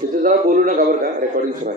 तिथे जरा बोलू नका बरं का, रेकॉर्डिंग सुरू आहे.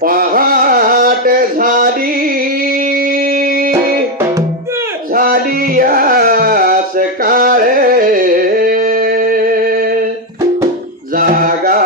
पहाट झाली या सकाळे, जागा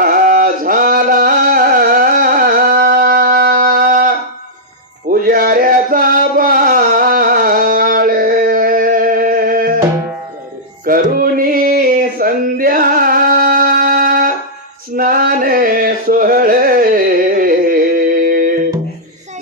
झाला पुजाऱ्याचा बाळ, करुणी संध्या स्नान सोहळे,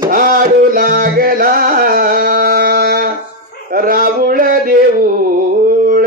झाडू लागला रावुळ देऊळ,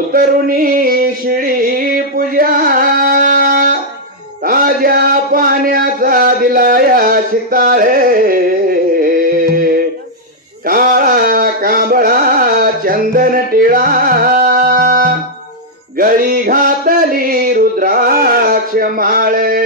उतरुनी शिळी पूजा, ताज्या पाण्याचा दिलाया शिताळे, काळा कांबळा चंदन टिळा, गळी घातली रुद्राक्ष माळे,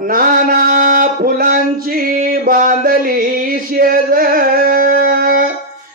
नाना फुलांची बांधली शेज,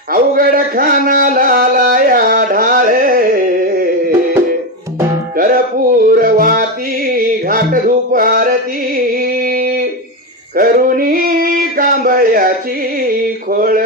अवघड खानाला लाया ढाळे, कर्पूर वाती घाट धूप आरती, करुणी कांबळ्याची खोळ,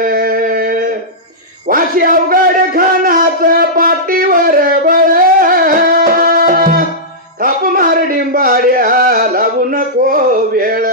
वाशी अवघड खानाच पाठीवर बळ, थाप मार डिंबाड्या लावू नको वेळ.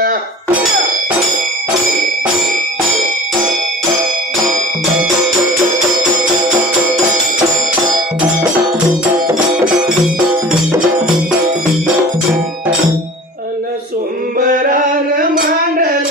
सुंबरान मांडल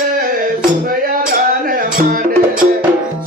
सुमयारान मांडल,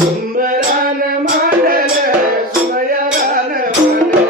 सुंबरान मांडल सुमयारान मांडल,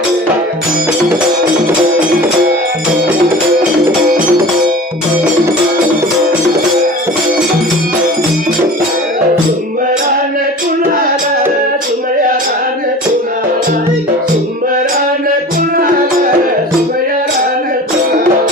सुंबरान कुणाला सुमयारान कुणाला, सुंबरान कुणाला सुमयारान कुणाला,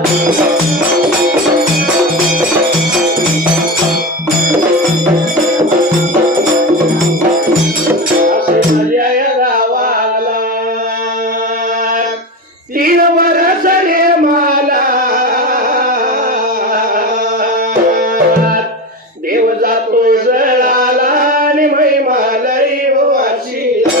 देव जातो जळाला आणि महिमालय वाशीला,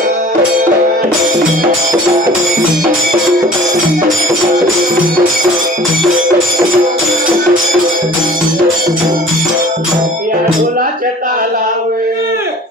या ढोलाच्या तालावर,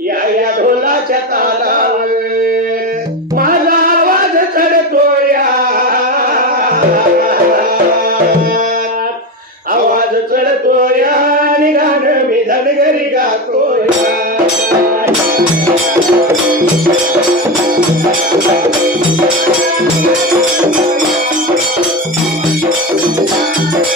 या ढोलाच्या तालावर माझा आवाज चढतो, या आवाज चढतो या, आणि गाणं मी धनगरी गातो या.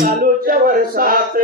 चालूच्या वर्षात,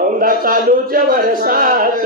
औंधा चालूच्या वर्षात,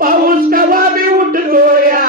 पाऊस कवा बी उठतो या,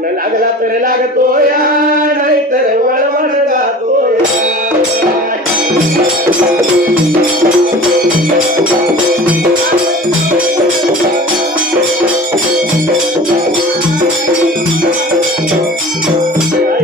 न लागला तर लागतो या, नाहीतर वळवळ गातो या.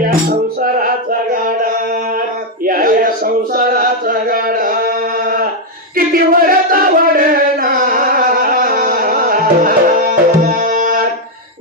या संसाराचा गाडा, या संसाराचा गाडा किती वरता वडना,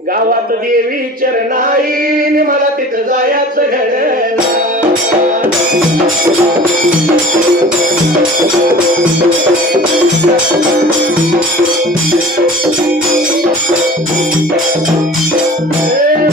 गावात देवी चरणाईन मला तिथं जायचं घडना.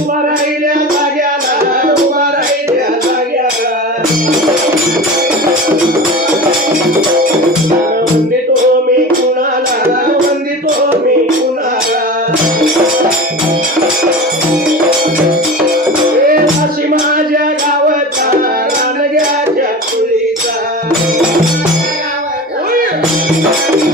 उभा राहिल्या जाग्याला, उभा राहिल्या जाग्याला, वंदितो मी कुणाला, वंदितो मी कुणाला,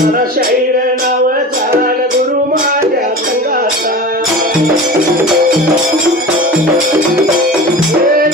मला शाहीर नाव झालं गुरु माझ्या संगाचा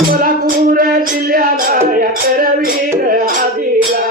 कोल्हापूर जिल्ह्याला या करवीर आदिला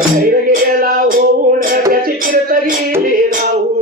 शाहीर गेला होऊन त्याची कीर्त गेली राहून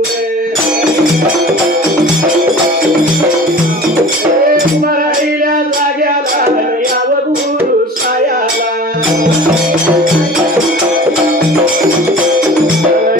मराठील्या जाग्याला यावं गुरु सायाला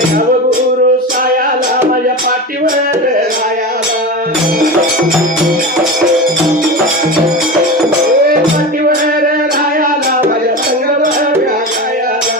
यावं गुरु सायाला माझ्या पाठीवर रायाला पाठीवर रायाला माझ्या संगवर गायाला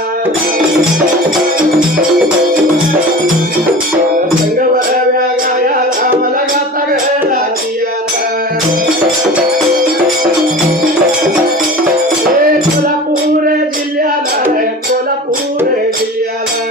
संगवर गायाला मला गाता गळा दियाला कोल्हापूर जिल्ह्याला कोल्हापूर जिल्ह्याला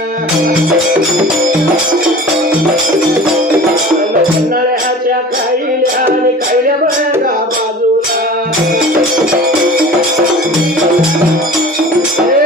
कन्नड्याच्या खाईल्या आणि खाईल्या बघा बाजूला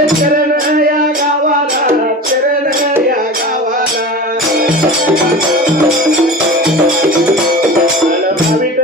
चरण या गावाला चरण या गावाला भाविक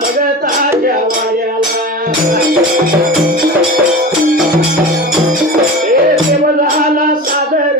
भगताच्या वाड्याला देव झाला सादर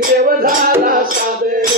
देव झाला सादर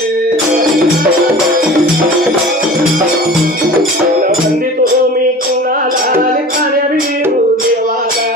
वंदितो मी कुणाला आणि कान्यावीरू देवाला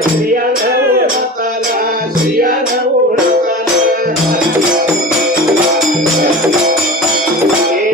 स्त्रियानं ओळखाला स्त्रियानं ओळखाला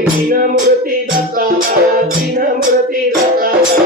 तीन मूर्ती दत्ताला तीन मूर्ती दत्ताला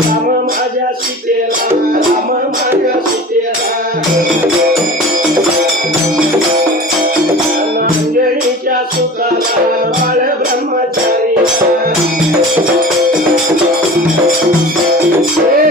राम माझ्या सीतेला राम माझ्या सीतेला अंजनीच्या सुखाला बाळ ब्रह्मचारीला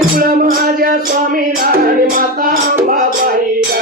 कुळ माझ्या स्वामीला आणि माता अंबाबाईला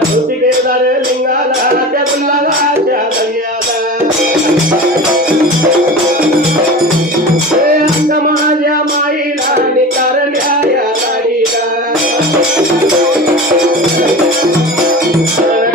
धोती केदार लिंगाला त्या गुलालाच्या दर्याला अंग माझ्या माईला आणि कारल्या या लाडीला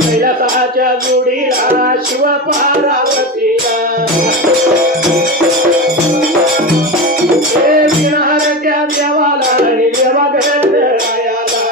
कैलासाच्या जोडीला शिव पार्वतीला विहार त्या देवाला आणि देवाघर रायाला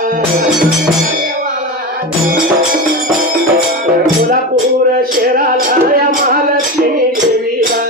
कोल्हापूर शहराला या महालक्ष्मी देवीला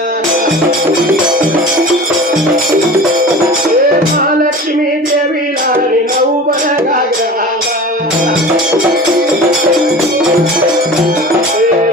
महालक्ष्मी देवीला आणि नऊ घागराला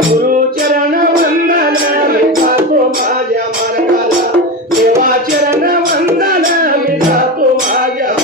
गुरुचरण वंदन मी जातो माझ्या मार्गाला देवा चरण वंदन मी जातो माझ्या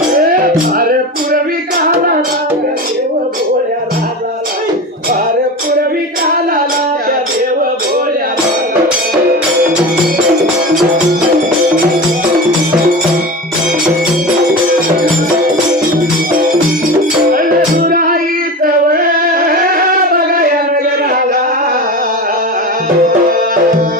भारपूर विकाला देव भोळ्या राजाला भारपूर विकाला देव भोळ्या दुराईत बघाया नगराला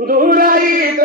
दुराईत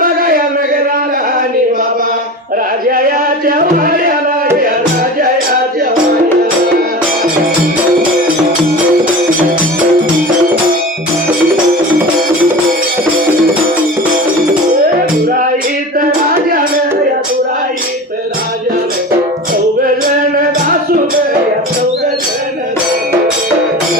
बघाया नगराला आणि बाबा राजा या जवाड्याला या राजा या जवाड्याला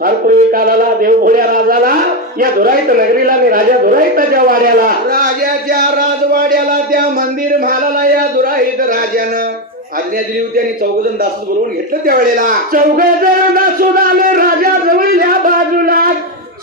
फार पूर्वी काळाला देवभोळ्या राजाला या धुराईत नगरीला आणि राजा धुराईताच्या वाड्याला राजाच्या राजवाड्याला त्या मंदिर म्हालाला या दुराईत राजानं आज्ञा दिली होती आणि चौघजण दास बोलवून घेतलं त्यावेळेला. चौघजण दासूद आले राजा जवळल्या बाजूला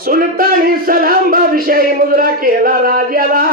सुलतानी सलाम बादशाही मुजरा केला राजाला.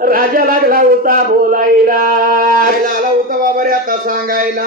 राजा लागला होता बोलायला आला होता बाबा रे आता सांगायला.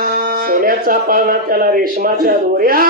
सोन्याचा पाळणा त्याला रेशमाच्या दोऱ्या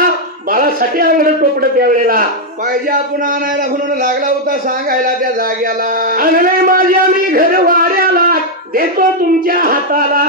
बाळासाठी अंगड टोपडं त्यावेळेला पाहिजे आपण आणायला म्हणून लागला होता सांगायला त्या जाग्याला. आणलंय माझ्या मी घर वाड्याला देतो तुमच्या हाताला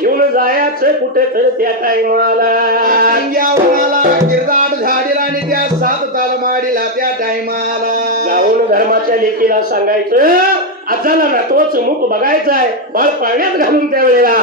घेऊन जायचं कुठे तर त्या टायमाला. किरदाट झाडीला आणि त्या 7 तालमाडीला त्या टायमाला जाऊन धर्माच्या लेकीला सांगायचं आजाला ना तोच मुख बघायचाय बाळ पाळण्यात घालून त्यावेळेला.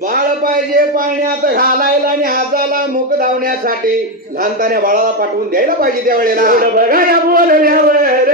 बाळ पाहिजे पाळण्यात घालायला आणि हाताला मुख धावण्यासाठी लहानताने बाळाला पाठवून द्यायला पाहिजे त्यावेळेला. बघाया बोलल्यावर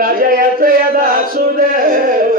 राजा याच यादा सुदेव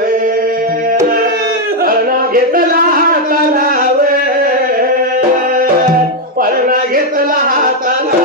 पळणा घेतला हाताला पळणा घेतला हाताला.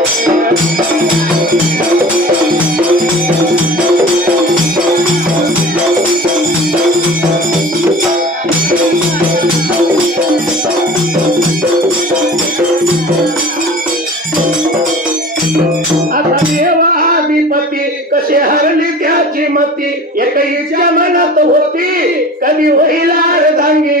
कसे हरली त्याची मती एकहीच्या मनात होती कधी होईल अर्धांगी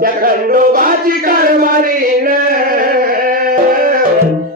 त्या खंडोबाची कारभारीन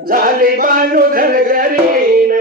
झाली बांधू घरघरीन.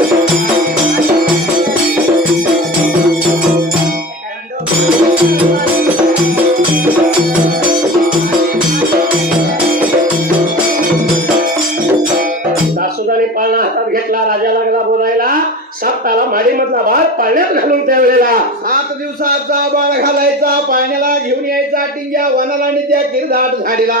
सासूदाने पाळणा हातात घेतला. राजा लागला बोलायला 7 ताला माडी मधला बाळ पाळण्यात घालून त्यावेळेला 7 दिवसाचा बाळ घालायचा पाळण्याला घेऊन यायचा टिंग्या वनाला आणि त्या किरदाट झाडीला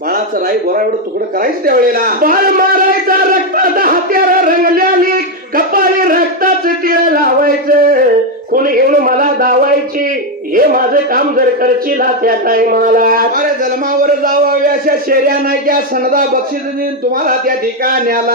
बाळाचं राई बोरा एवढं तुकडं करायचं त्यावेळेला. बाळ मारायचा रक्तात हात्याला रंगल्याली कपाळी रक्ताचं टिळ लावायचं कोण येऊन मला दावायची हे माझं काम जर करशील त्या टायमाला. अरे जन्मावर जावावी अशा शेऱ्या नाही त्या सनदा बक्षीस देऊन तुम्हाला त्या ठिकाण्याला.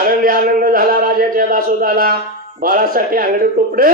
आनंद झाला राजाच्या दासोदाला. बाळासाठी अंगडी टोपडे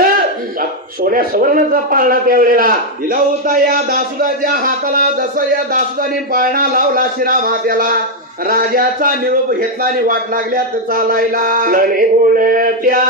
सोन्या सुवर्णाचा पाळणा त्यावेळेला दिला होता या दासुदाच्या हाताला. जसं या दासुदाने पाळणा लावला शिरा मात्याला राजाचा निरोप घेतला आणि वाट लागल्यात चालायला. निघून त्या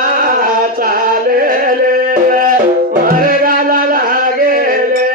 चालले मार्गाला लागेले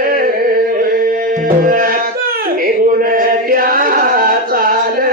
निघून त्या चालले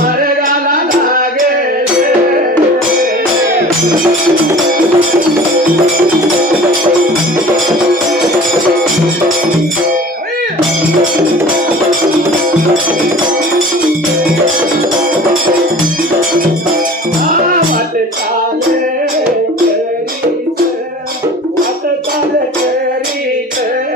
मार्गाला लागेले.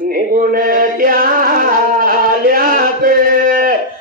निघून त्या आल्यात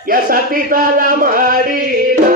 या साथीचा माडीला.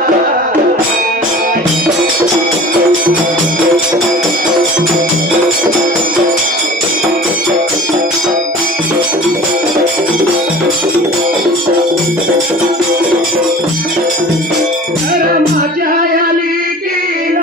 माझ्या आली की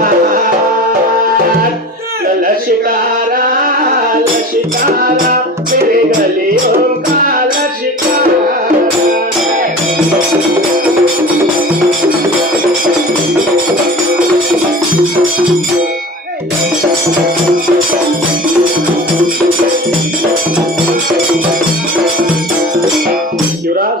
युवराज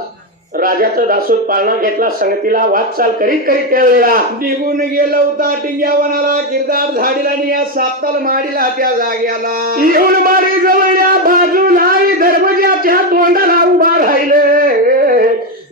राजाचं दासूद पाळणा घेतला, संगतीला वाटचाल करीत करीत त्यावेळेला निघून गेलं होता टिंग्या वनाला, किरदार झाडीला आणि या साप्ताल माडीला त्या जाग्याला. येऊन मारी जवळल्या बाजूला दरवाजाच्या तोंडाला उभा राहिले,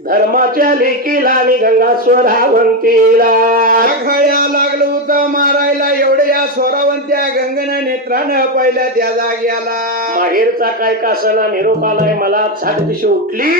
धर्माच्या लेकीला आणि गंगा स्वरावंतीला. आखाड्या लागलं होतं मारायला, एवढे या स्वरावंत्या गंगन नेत्रानं पहिल्या त्या जाग्याला. माहेरचा काय कासना निरोप आलाय मला, सात दिवशी उठली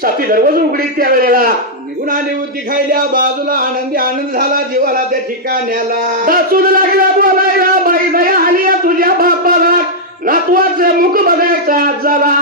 साथी दरवाजा उघडीत त्या वेळेला. निघून आली होती खायल्या बाजूला, आनंदी आनंद झाला जीवाला त्या ठिकाण्याला. दासूद लागला बोलायला, बाई दया आली तुझ्या बापाला, नातवाचे मुख बघायचा झाला,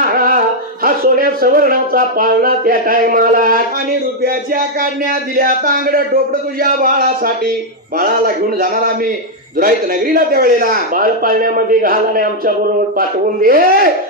हा सोन्या सवर्णाचा पाळणा त्या टायमाला. आणि रुपयाच्या काढण्या दिल्या तांगड टोपड तुझ्या बाळासाठी, बाळाला घेऊन जाणार आम्ही दुराईत नगरीला त्या वेळेला. बाळ पाळण्यामध्ये घाल आणि आमच्या बरोबर पाठवून दे,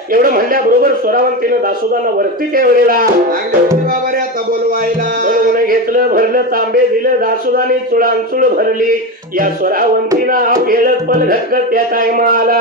एवढं म्हणल्याबरोबर स्वरावंतीनं दासोदांना वरती त्या वेळेला लागले होते बाबा रे आता बोलवायला. बोलवून घेतलं, भरलं तांबे दिलं, दासोदाने चुळांचुळ भरली, या स्वरावंतीनं वेळत पल घटकत त्या टायमाला.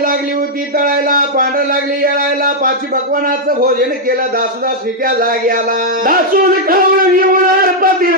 लागली होती तळायला, पांढर लागली येळायला, पाची भगवानाचं भोजन केलं दासोदास त्या जाग्याला. दासूद खाऊन येऊन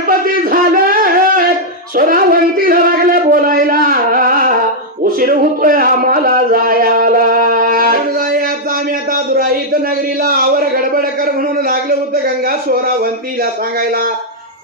पती झालं, स्वरावंतीला लागले बोलायला, उशीर होतोय आम्हाला जायाला. जायचं आम्ही आता दुराईत नगरीला, आवर गडबड कर म्हणून लागलं होतं गंगा स्वरावंतीला सांगायला.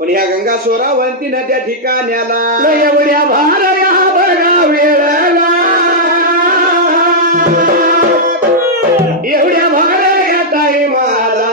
पण या गंगा स्वरावंतीनं त्या ठिकाण्याला एवढ्या भार या बघा वेळेला, एवढ्या भार या टाईमाला,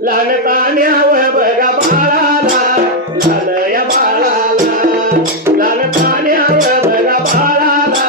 लहानपणावर बघा बाळाला, लहान या बाळाला, लहानपणावर बघा बाळाला,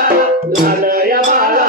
लहान या बाळाला.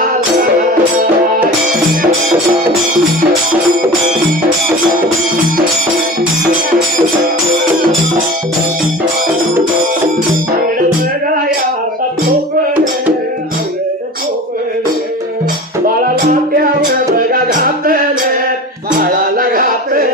बाळाला त्यावर बघा घातले, बाळाला घातले.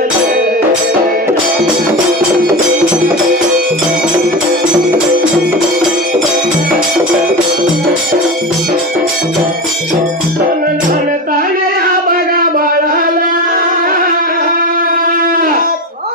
बघा बाळाला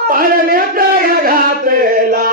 पाळण्यात घातला,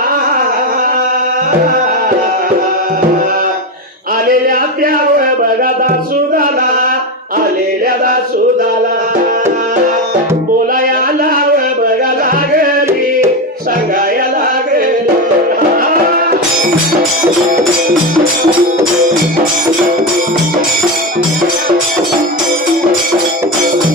आलेल्या त्यावर बघा दासुदाला, आलेल्या दासुदाला बोलाया लाव बघा लागली, सांगाया लागली.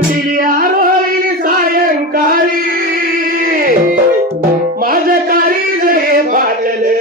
दिली आरोळी सायंकाळी, माझं काळी जे फाटले,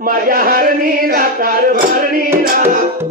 माझ्या हरणीला कारभारणीला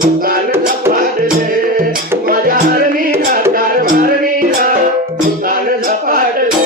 दुकान झपाटले, माझ्या हरणीला कारभारणीला दुकान झपाटले.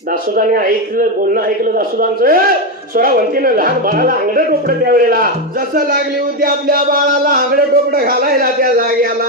दासोदाने ऐकलं, बोलणं ऐकलं दासोदांचं. स्वरावंतीनं लहान बाळाला अंगड टोपडं त्यावेळेला. जसं लागली होती आपल्या बाळाला आंगड टोपड घालायला त्या जाग्याला.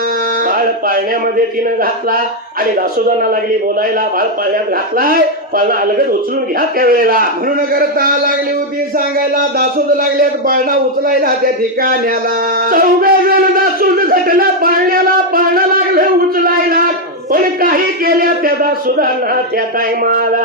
बाळ पाळण्यामध्ये तिनं घातला आणि दासोदांना लागली बोलायला, बाळ पाळण्यात घातलाय, पाळणा अलगद उचलून घ्या त्यावेळेला म्हणून करता लागली होती सांगायला, दासोद लागले पाळणा उचलायला त्या ठिकाण्याला. चौघे जण दासूद घटला पाळण्याला, पाळणा लागलं उचलायला, पण काही केल्या त्या दासोदांना त्या टायमाला.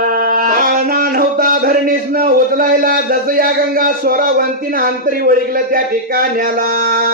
पाळणा नव्हता धरणीसनं उचलायला, जसं या गंगा स्वरावंतीनं अंतरी ओळखलं त्या ठिकाण्याला.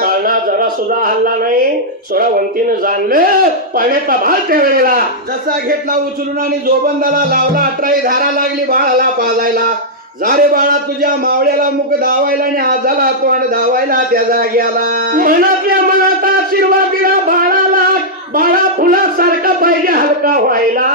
पाळणा जरा सुद्धा हल्ला नाही, स्वरावंतीनं जाणलं पाळण्याचा भाल त्यावेळेला. जसा घेतला उचलून आणि जोबंदाला लावला, 18 धारा लागली बाळाला पाजायला. जा रे बाळा तुझ्या मावळ्याला मुख धावायला आणि आजाला तोंड धावायला त्या जाग्याला. मनातल्या मनात आशीर्वाद दिला बाळाला, बाळा फुलासारखा पाहिजे हलका व्हायला,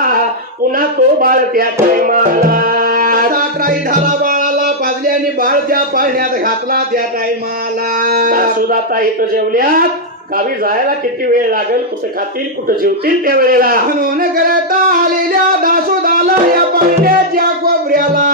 पुन्हा तो बाळ त्या टायमाला. 18 धारा बाळाला पाजली आणि बाळ त्या पाळण्यात घातला त्या टायमाला. दासोदा इथं जेवल्यात, गावी जायला किती वेळ लागेल, कुठे खातील कुठे जेवतील त्या वेळेला. म्हणून करता आलेल्या दासोदाला या पाण्याच्या कोपऱ्याला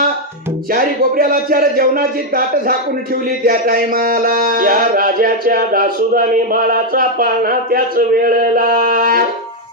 चारी कोपऱ्याला चार जेवणाची ताट झाकून ठेवली त्या टायमाला. या राजाच्या दासोदाने बाळाचा पाळणा त्याच वेळेला.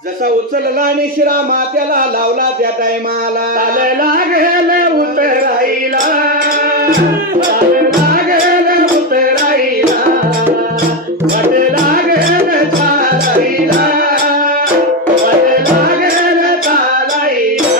जसा उचलला आणि शिरा मात्याला लावला त्या टायमाला. लागेल उतराईला, लागेल उतराईला, वाट लागेल चालाईला, वाट लागेल चालाईला.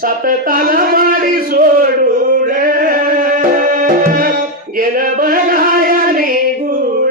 सतताला माडी सोडून गेलं बघाया निघून.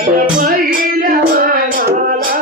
आलं पहिल्या वनाला,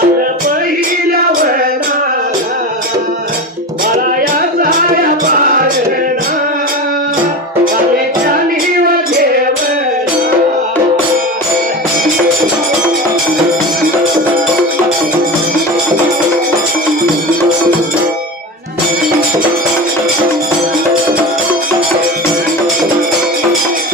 आलं पहिल्या वनाला, बाळाया जाया पाळणा, बाळेच्या निव ठेवला.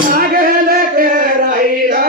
लागल करायला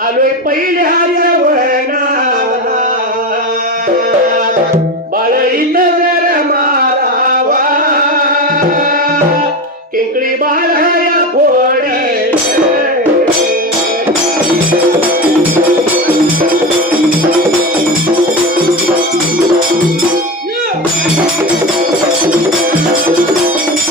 आलोय पहिल्या वनाला, बाळईत जर मारावा किंकळी बाळया फोडी.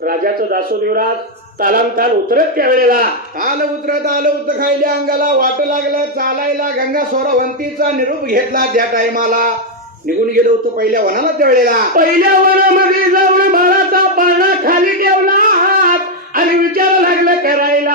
राजाचं दासोदेवराज तालाम ताल उतरत त्या वेळेला. ताल उतरत आलं उत खायल्या अंगाला वाट लागलं चालायला. गंगा स्वरावंतीचा निरूप घेतला त्या टायमाला. निघून गेलो होतो पहिल्या वनाला त्या वेळेला. पहिल्या वनामध्ये जाऊन बाळाचा पाळणा खाली ठेवला आणि विचार लागलं करायला,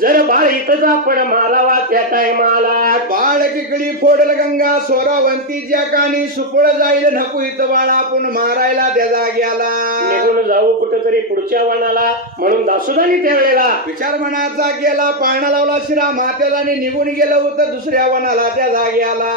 जर बाळ इथंच आपण मारावा त्या टायमाला. बाळ किकळी फोडल गंगा स्वरावंतीच्या कानी. सुपळ जाईल नको इथं बाळ आपण मारायला त्या जाग्याला. निघून जाऊ कुठेतरी पुढच्या वनाला म्हणून दासोदानी त्या वेळेला विचार मनाचा केला. पाळणा लावला शिरा मात्याला आणि निघून गेलं होतं दुसऱ्या वनाला त्या जाग्याला.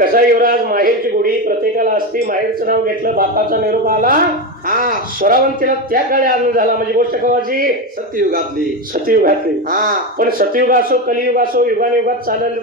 कसा युवराज, माहेरची गोडी प्रत्येकाला असती. माहेरचं नाव घेतलं, बापाचा निरोप आला. हा स्वरावंतीला त्या काळी आनंद झाला. म्हणजे गोष्ट कवाची, सत्ययुगातली. सतयुगातली. हा पण सतयुग असो कलियुग असो युगानुयुगात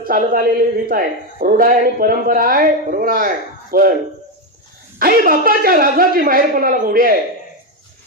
चालत आलेली रीत आहे, रूढ आहे आणि परंपरा आहे. बरोबर आहे. पण आई बापाच्या राजाची माहेरपणाला गोडी आहे,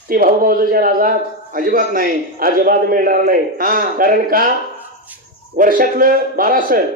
ती भाऊ भाऊजाच्या राजात अजिबात नाही. अजिबात मिळणार नाही. हा कारण का, वर्षातलं 12 सण,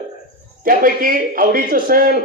त्यापैकी आवडीचं सण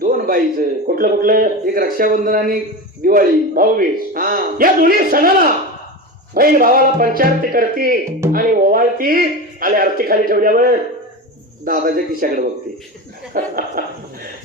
2 बाईचं. कुठलं कुठलं? एक रक्षाबंधन आणि दिवाळी. भाऊबीज. हा या दोन्ही सणाला बहीण भावाला पंचारती करती आणि ओवाळती आणि आरती खाली ठेवल्यावर दादाच्या खिशाकडे बघते.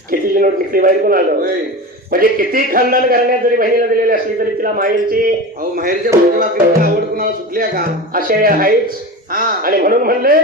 कितीची नोट निघते बाहेर कोण आलं. होय. म्हणजे किती खानदान करण्यात जरी बहिणीला दिलेली असली तरी तिला माहेरची अहो माहेरच्या भाजी भाकरीची आवड कुणाला सुटल्या का. अशा आहेच. हा आणि म्हणून म्हणले,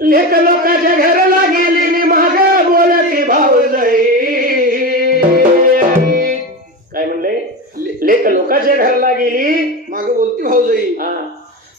लेक लोकांच्या घराला गेली नि माग बोलती भाऊजाई. काय म्हणले, लेक लोकांच्या घराला गेली माग बोलती भाऊजाई. हा,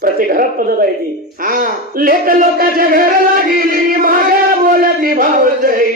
प्रत्येक घरात पद्धत आहे ती. हा लेक लोकांच्या घराला गेली मागे बोलती भाऊजाई.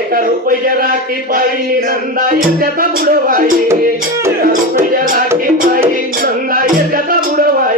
एका रुपयाच्या राखी पायी नंदा येत्याचा बुडवाई. एका रुपयाच्या राखी पायी नंदा येत्याचा बुडवाई.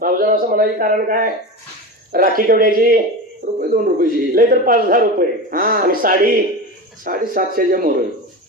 भाऊजाई असं म्हणायचे कारण काय, राखी केवढ्याची? ₹2 लय तर 5,000 रुपये. हा आणि साडी 750च्या मोर.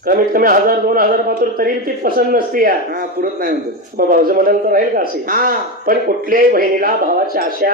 कमीत कमी 1,000-2,000 पातूर तरी ती पसंत नसते. या हा पुरत नाही म्हणतो. मग भाऊचं म्हणाल तर राहील का असे. हा पण कुठल्याही बहिणीला भावाची आशा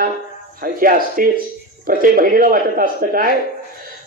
ही असतेच. प्रत्येक बहिणीला वाटत असतं काय,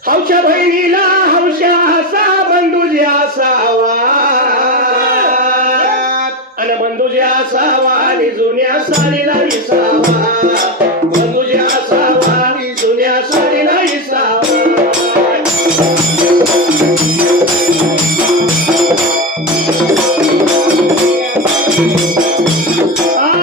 हौशा बहिणीला हौशा असा बंधू ज्या बंधुजी असावा आणि जुन्या साडीला विसावा, बंधुजी असावा आणि जुन्या साडीला विसावा.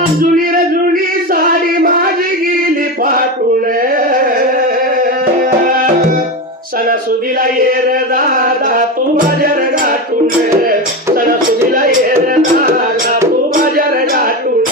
जुनी रे जुनी साडी माझी गेली फाटून, सणासुदीला ये रे दादा तू बाजार गाठून, सणासुदीला ये रे दादा तू बाजार गाठून.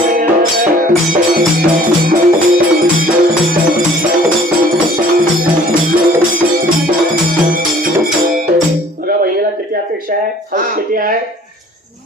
बघा बहिणीला किती अपेक्षा आहे, हौस किती आहे.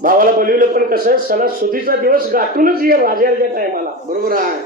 भावाला बोलवलं पण कसं सणासुदीचा दिवस गाठूनच ये बाजारच्या टायमाला. बरोबर आहे.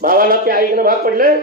भावाला ते ऐकणं भाग पडलं.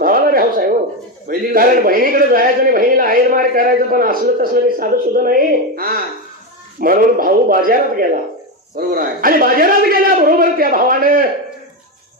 भावाला रे हौस आहे हो, कारण बहिणीकडे जायचं आणि बहिणीला आयरमार करायचं, पण असलं तसलं साधं सुद्धा नाही. म्हणून भाऊ बाजारात गेला. बरोबर आहे. आणि बाजारात गेल्याबरोबर त्या भावाने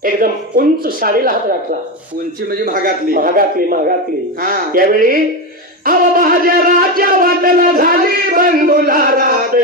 एकदम उंच साडीला हात घातला. उंची म्हणजे महागातली महागातली महागातली. त्यावेळी अव बाजाराच्या वाटेला झाली बंधूला रात,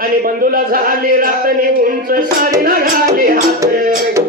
आणि बंधूला झाली रातनी उंच साडीला घाली हात,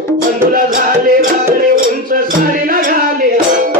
बंधूला झाली रातनी उंच साडीला घाली हात.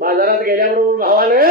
बाजारात गेल्याबरोबर भावाने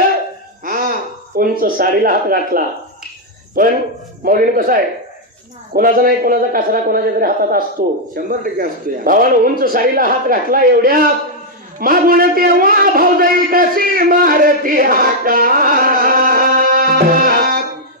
उंच साडीला हात घातला. पण मौलीने कसं आहे, कोणाचा नाही कोणाचा कचरा कोणाच्या तरी हातात असतो, 100% असतो. भावानं उंच साडीला हात घातला. एवढ्या मागून तेव्हा भाऊजाई कशी मारती हाका,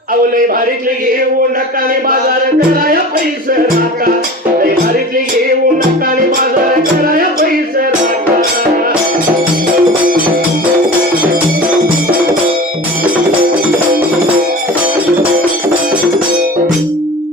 अवलय भारीतली घेऊ नका आणि बाजार कराया पैसे राका, लय भारीतली घेऊ नका आणि बाजार कराया पैसे राका.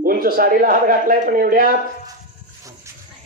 उंच साडीला हात घातलाय, पण एवढ्यात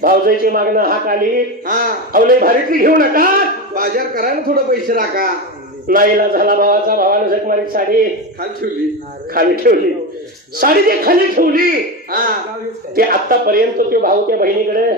भाऊजाईची मागणं हाक आली, अवलय भारीतली घेऊ नका, बाजार करायला थोडं पैसे राखा. नाहीला झाला भावाचा. भावाने झकमारीत साडी खाली ठेवली. साडी ती खाली ठेवली. ते आतापर्यंत तो भाऊ त्या बहिणीकडे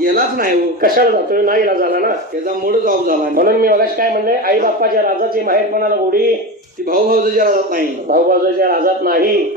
गेलाच नाही हो. कशाला जातोय, नाहीला झाला ना, त्याचा मूडच ऑफ झाला. म्हणून मी मगाशी काय म्हणले, आई बाप्पाच्या राजाची माहेर कोणाला गोडी, ती भाऊ भाऊजाच्या राजात नाही, भाऊ भाऊजाच्या राजात नाही.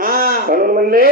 म्हणून म्हणले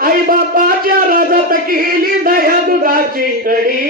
आई बापाच्या राजात केली दया दुधाची कडी,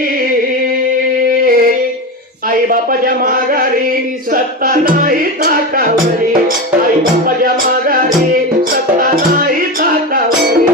आई बापाच्या माघारी सत्ता नाही ताकावरी, आई बापाच्या माघारी सत्ता नाही ताकावरी.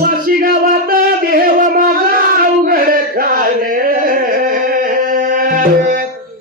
वाशी गावात देव माझा अवघड खाणे,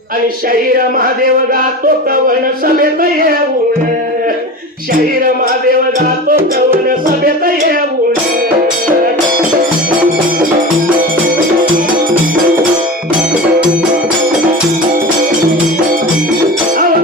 आणि शाहीर महादेव गातो कवन समेत येऊन, शाहीर महादेव गातो कवन समेत येऊन.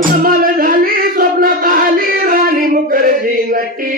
कमाल झाली स्वप्नात आली राणी मुखर्जी नटी,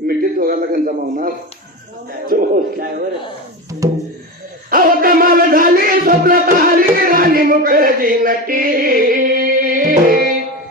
मिठीत दोघांना कंचा मावणार. कमाल झाली स्वप्नात आली राणी मुखर्जी नटी,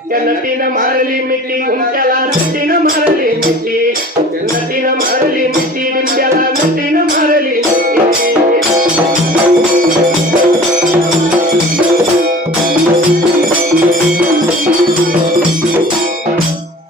त्या नटीनं मारली मिठी उमट्याला, नटीनं मारली मिठी, नटीनं मारली मिठी उमट्याला, नटीनं मारली मिठी.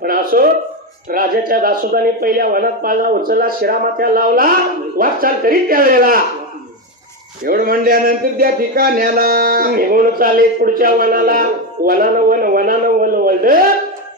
पण असो राजाच्या दासोदाने पहिल्या वनात पाळणा उचलला, शिरामाथ्या लावला, वाटचाल करीत त्यावेळेला एवढं म्हणल्यानंतर त्या ठिकाण्याला निघून चाले पुढच्या वनाला. वनानं वन वळद,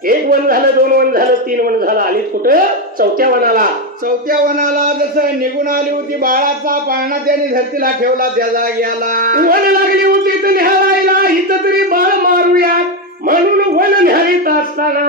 एक वन झालं, 2 वन झालं, 3 वन झालं, आलीत कुठं चौथ्या वनाला. चौथ्या वनाला जसं निघून आली होती बाळाचा पाळणा त्याने धरतीला ठेवला त्या जाग्याला. वन लागली होती तर न्यायला, इथं तरी बाळ मारूया म्हणून वन न्यायत असताना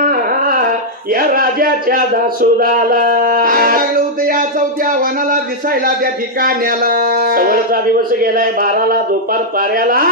या राजाच्या दासोदाला लागलं होतं या चौथ्या वनाला दिसायला त्या ठिकाण्याला. सवरचा दिवस गेलाय 12ला, दुपार पाऱ्याला,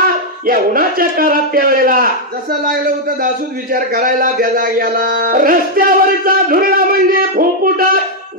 या उन्हाच्या कारात त्यावेळेला जसं लागलं होतं दासूद विचार करायला त्या जाग्याला. रस्त्यावरचा धुरळा म्हणजे फुफुटा,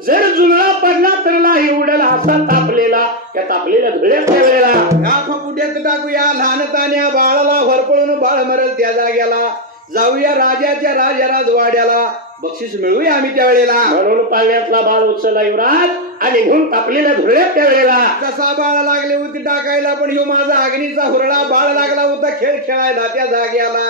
जर जुनळा पडला तर नाही उडला असा तापलेला, त्या तापलेल्या धुळ्यात त्यावेळेला या फपुट्यात टाकूया लहान तान्या बाळाला, भरपळून बाळ मरल त्या जाग्याला. जाऊया राजाच्या राजवाड्याला, बक्षीस मिळवूया आम्ही त्यावेळेला. म्हणून पाण्यातला बाळ उचलला युवराज आणि निघून तापलेल्या धुळ्यात त्यावेळेला. कसा बाळ लागले होते टाकायला, पण ह्यो माझा अग्नीचा हुरडा बाळ लागला होता खेळ खेळायला त्या जाग्याला.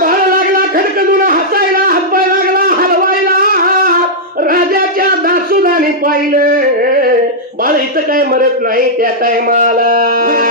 बाळ लागला खडखडून हसायला, हातपाय लागला हलवायला. राजाच्या दासुदाने पाहिलं बाळ इथं काय मरत नाही त्या टायमाला.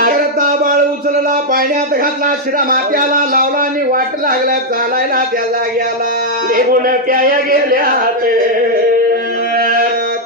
करता बाळ उचलला, पाण्यात घातला, शिरा मात्याला लावला आणि वाट लागला चालायला त्या जाग्याला. निघून त्या गेल्यात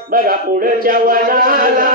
बघा पुढच्या वनाला.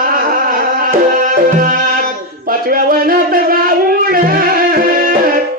5व्या वनात जाऊन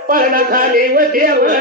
पर्णाखाली व देवला.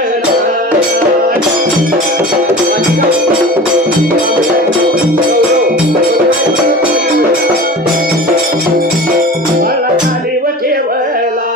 पर्णाखाली व देवला.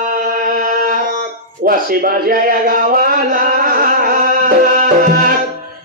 वाशी माझ्या या गावाला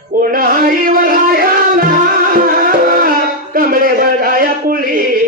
कोणाही वरायाला. कमळे बघाया पुली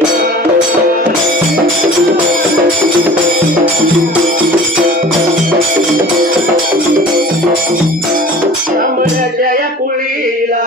कमळ्याच्या या कुळीला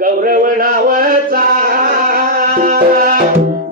गौरव नावाचा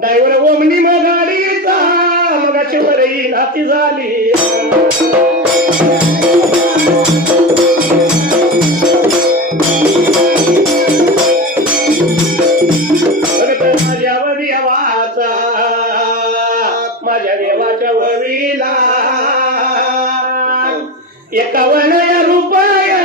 ड्रायव्हर ओमनी मग गाडीचा. मग शिवरही नाती झाली. माझ्या देवाच्या वरीला एकावन्न या रुपये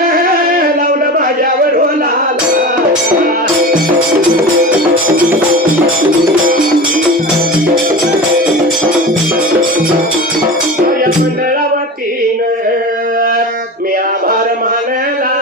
लावलं माझ्यावर लाला. माझ्या मंडळावतीनं मी आभार मानला.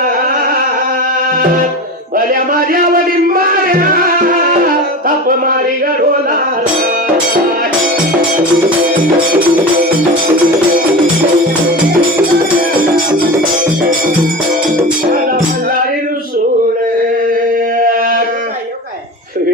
भल्या माझ्या वडील मार्या ताप मारी गडोला.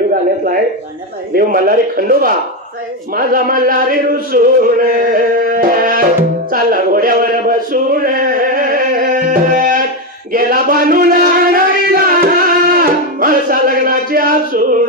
गाण्यातला आहे देव मल्हारी खंडोबा. माझा मल्हारी रुसून चालला घोड्यावर बसून गेला बांधून आणायला माणसा लग्नाची असून.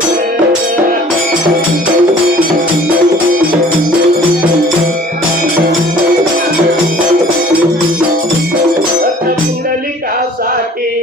कुंडलिकासाठी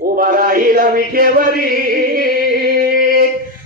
उभा राहिला विखेवरी.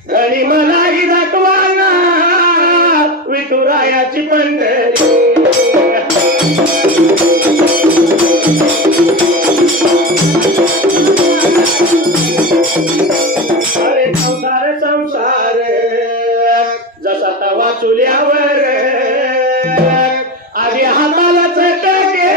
घरी मलाही दाखवाना विठुरायाची पंढरी. अरे संसार संसार जसा तवा चुल्यावर. आधी हाताला चटके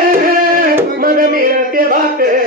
मग मिळते भाकर.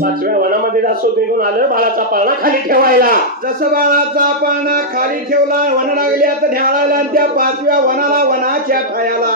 5व्या वनामध्ये दासोद निघून आलं बाळाचा पाळणा खाली ठेवायला. जसं बाळाचा पाळणा खाली ठेवला, वन लागल्यात ढ्याळाला आणि त्या 5व्या वनाला वनाच्या ठायाला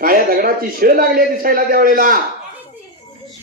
काळ्या दगडाची शिळ लागली दिसायला त्यावेळेला.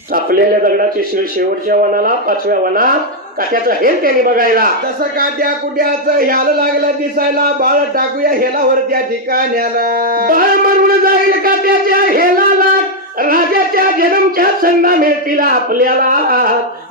तापलेल्या दगडाची शिळ शेवटच्या वनाला 5व्या वनात काट्याचं हेल त्यांनी बघायला. जसं काट्या कुट्याचं ह्याला लागलं दिसायला. बाळ टाकूया हेलावर त्या ठिकाण्याला. बाळ मरून जाईल काट्याच्या हेलाला. राजाच्या जन्मच्या संधा मिळतील आपल्याला.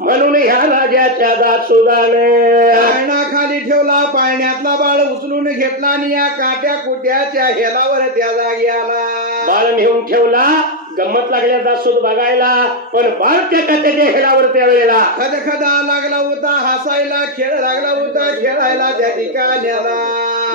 म्हणून ह्या राजाच्या दासुदाने पाळणा खाली ठेवला, पाळण्यातला बाळ उचलून घेतला आणि या काट्या कुट्याच्या हेलावर त्या जाग्याला. बाळ नेऊन ठेवला. गंमत लागल्या दासोद बघायला, पण बाळ त्या काट्याच्या हेलावर त्या वेळेला खदखदा लागला होता हसायला, खेळ लागला होता खेळायला त्या ठिकाण्याला.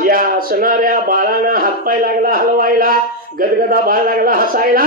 या असणाऱ्या बाळानं हातपाय लागला हलवायला, गदगदा बाळ लागला हसायला.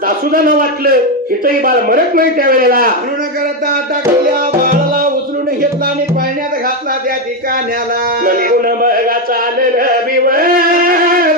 दासुदानं वाटलं हिथंही बाळ मरत नाही त्यावेळेला. म्हणून करता टाकल्या बाळाला उचलून घेतला आणि पाण्यात घातला त्या ठिकाण्याला. निघून बघा चाललं बिव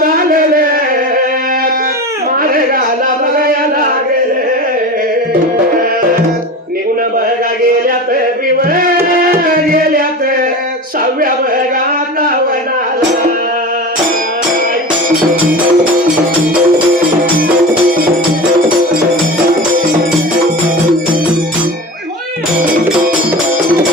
चाललं मार्गाला बघायला लागले. निघून बघा गेल्यात बिव गेल्यात 6व्या बघा वनाला.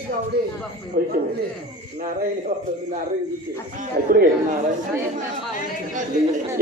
ऐकून घे.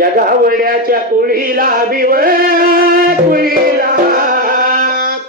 या गावड्याच्या कुळीला कुळीला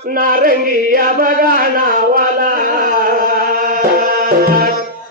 नारंगी या बघा नावाला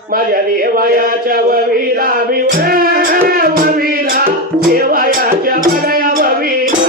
माझ्या देवायाच्या ववीला ववीला देवायाच्या बघा ववीला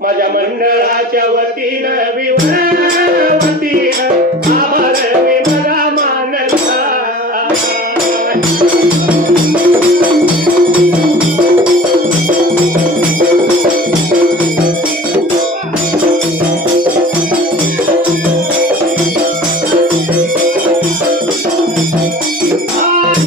माझ्या मंडळाच्या वतीनं आभार मी बघा मानला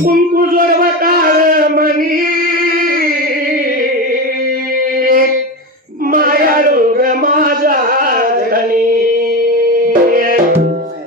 कुंकू जोडव काळ मनी मायाळू माझा धनी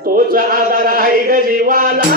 तोच आधार आहे ग जीवाला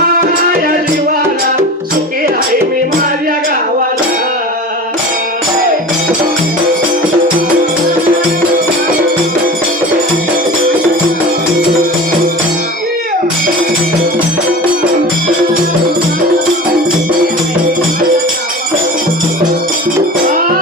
या जीवाला सुखी आहे मी माझ्या गावाला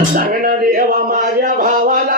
सांगणं देवा माझ्या भावाला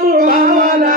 तू भावाला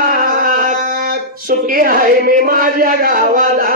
सुखी आहे मी माझ्या गावाला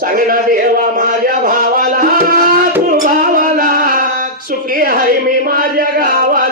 सांगणं देवा माझ्या भावाला तू भावाला सुखी आहे मी माझ्या गावाला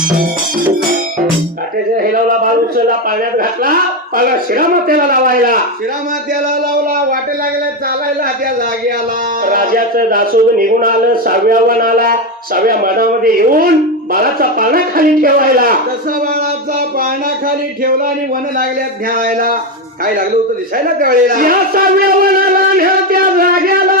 हेलावला बाळ उचलला पाण्यात घातला पाला शिरामात्याला लावायला शिरामात्याला लावला वाटे लागला चालायला त्या जागी आला राजाचं दासोद निघून आलं 6व्या वनाला 6व्या मनामध्ये येऊन बाळाचा पाळणा खाली ठेवायला तसा बाळाचा पाळणा खाली ठेवला आणि वन लागल्यात ध्यायला काय लागलं होतं दिसायला त्यावेळेला या 6व्या वनाला न्या त्या जाग्याला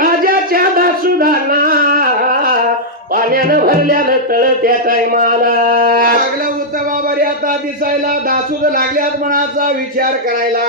राजाच्या दासुदांना पाण्यानं भरल्यानं तळ त्या टायमाला लागलं होतं बाबा रे आता दिसायला दासूद लागल्यात मनाचा विचार करायला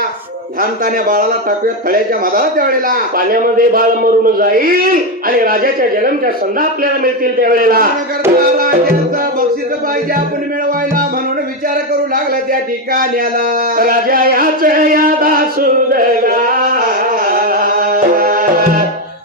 लहानतान्या बाळाला टाकूया तळ्याच्या मधाला त्यावेळेला पाण्यामध्ये बाळ मरून जाईल आणि राजाच्या जन्मच्या संधा आपल्याला मिळतील त्यावेळेला राजाचं बक्षीस पाहिजे आपण मिळवायला म्हणून विचार करू लागला त्या ठिकाण्याला राजा याच या दासूद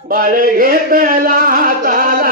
बाळ घेतला हाताला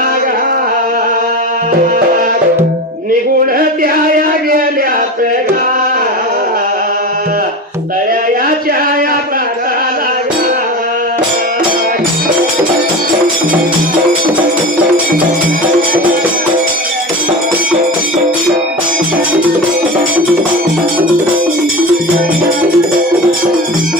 निघून त्या गेल्यात गा तळ्याच्या या काठाला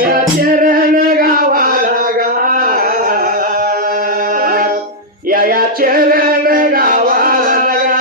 या चरण गावाला गा या चरण गावाला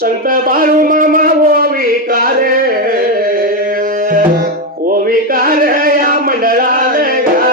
संत बाळू मामा ओ विकार या मंडळाला गा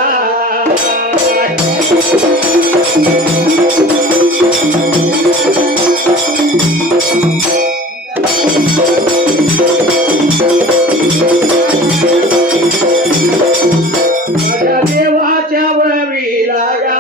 माझ्या देवाच्या ववीला गा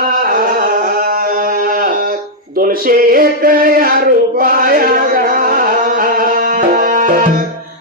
201 या रुपया गा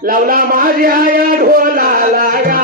लावला माझ्या या ढोलाला गा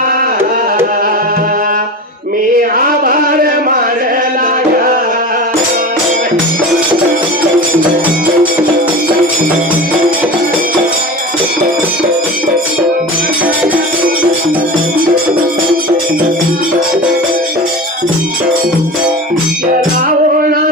मी आभार मानला गा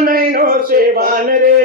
नैनो से बान रे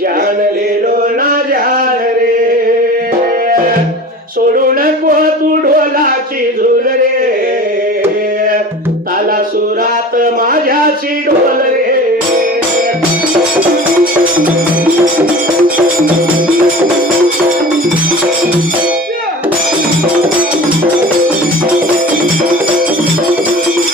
जान ले लो ना जान रे सोडून नको तू ढोलाची झुल रे, ताला सुरात माझ्याशी ढोल रे.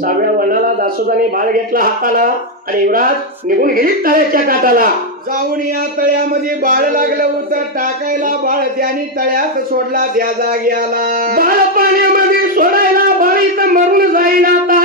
सहाव्या वनाला दासोदाने बाळ घेतला हाताला आणि युवराज निघून गेली तळ्याच्या काठाला. जाऊन या तळ्यामध्ये बाळ लागलं होतं टाकायला, बाळ त्याने तळ्यात सोडला त्या जाग्याला. बाळ पाण्यामध्ये सोडायला, बाळ इथं मरून जाईल आता.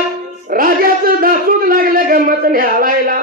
राजाचं दासूक लागलं गंमत न्यालायला,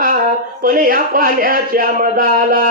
पण या पाण्याच्या मदाला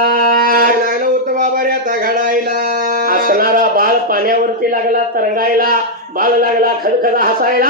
लागलं होतं बाबा रे आता घडायला. असणारा बाळ पाण्यावरती लागला तरंगायला, बाळ लागला खदखदा हसायला,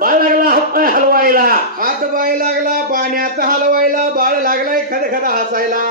बाळ लागला हातपाय हलवायला. हात पाय लागला पाण्यात हलवायला, बाळ लागलाय खदखदा हसायला.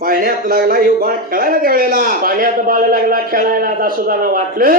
पाण्यात लागला हे बाळ खेळायला त्यावेळेला. पाण्यात बाळ लागला खेळायला. दासोदाला वाटलं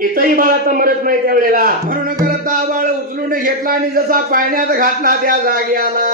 इथंही बाळ आता मरत नाही त्यावेळेला. म्हणून करता बाळ उचलून घेतला आणि जसा पाण्यात घातला त्या जाग्याला.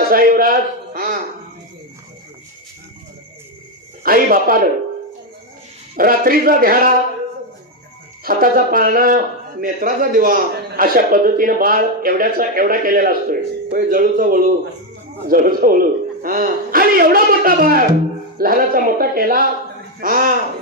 कसा युवराज, हा आई बापानं रात्रीचा ध्याडा, हाताचा पाळणा, नेत्राचा दिवा अशा पद्धतीने बाळ एवढा केलेला असतोय. होय, जळूचा वळू जळूचा वळू. हा आणि एवढा मोठा बाळ लहानाचा मोठा केला. हा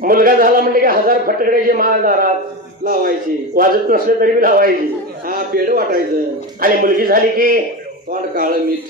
मुलगा झाला म्हणजे की 1000 फटकड्याची माळ दारात लावायची, वाजत नसले तरी बी लावायची. हा पेड वाटायचं. आणि मुलगी झाली की तोंड काळ मीठ,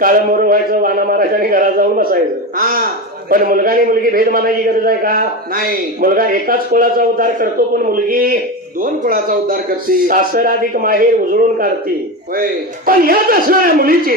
काळं मोर व्हायचं, वाना मारायचं आणि घरात जाऊन बसायचं. हा पण मुलगा आणि मुलगी भेद मानायची गरज आहे का? नाही. मुलगा एकाच कुळाचा उद्धार करतो, पण मुलगी 2 कुळाचा उद्धार करते. सासर अधिक माहेर उजळून काढते. होय, पण याच असणाऱ्या मुलीची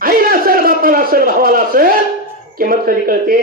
आईला असेल, बापाला असेल, भावाला असेल किंमत कधी कळते?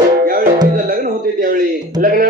ज्यावेळी तिचं लग्न होते त्यावेळी. लग्न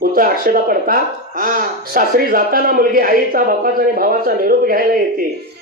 होता, अक्षता पडता, हा सासरी जाताना मुलगी आईचा, बापाचा आणि भावाचा निरोप घ्यायला येते.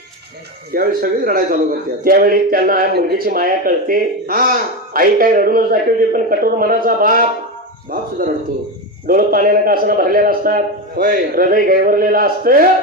त्यावेळी सगळी रडाय चालू करते. त्यावेळी त्यांना मुलगीची माया कळते. हा आई काही रडूनच दाखवते, पण कठोर मनाचा बाप सुद्धा रडतो. डोळं पाण्यानं का असणं भरलेला असतात, होय, हृदय गैवरलेलं असतं.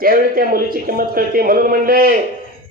त्यावेळी त्या मुलीची किंमत कळते. म्हणून म्हणले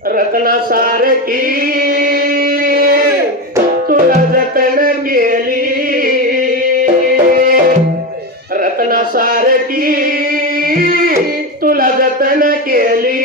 रत्ना सारखी तुला जतन केली, रत्ना सारखी तुला जतन केली,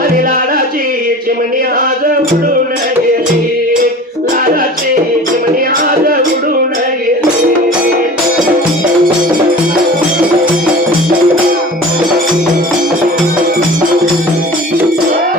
आणि लाडाची चिमणी आज उडून गेली, लाडाची चिमणी आज उडून गेली.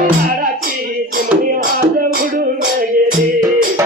लाडाची चिमणी आज उडून गेली,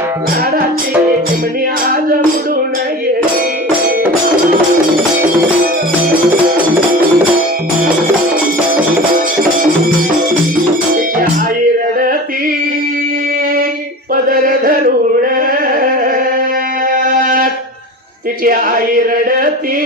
लाडाची चिमणी आज उडून गेली. आई रडती पदर धरून, तिची आई रडती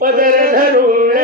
पदर धरून,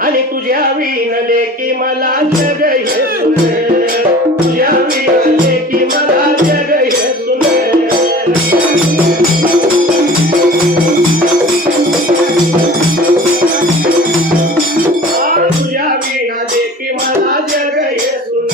आणि तुझ्या विणले की मला जग हे सुन, तुझ्या विणले की मला जग हे सुन. तुझ्या विणा देखी मला जग हे सुन,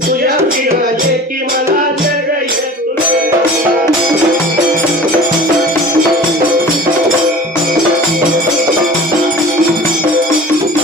तुझ्या विणा देखी मला जग हे सुन.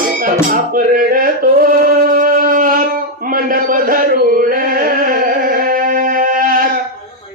तिचा बाप रडतो मंडप धरून,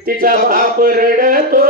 तिचा बाप रडतो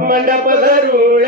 मंडप धरून,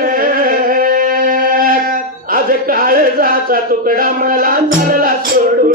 आज काळजाचा तुकडा मला चालला सोडून,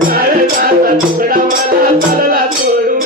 काळजाचा तुकडा मला चालला सोडून.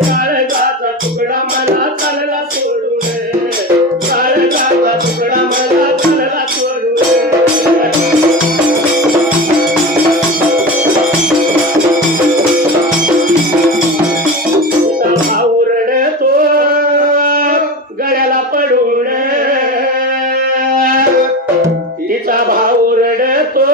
काळजाचा तुकडा मला चालला सोडून, काळजाचा तुकडा मला चालला सोडून. भाऊ रडतो गळ्याला पडून, तिचा भाऊ रडतो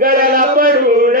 गळ्याला पडून,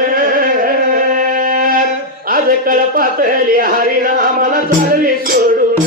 आज कळपातली हरिण आम्हाला चालली सोडून,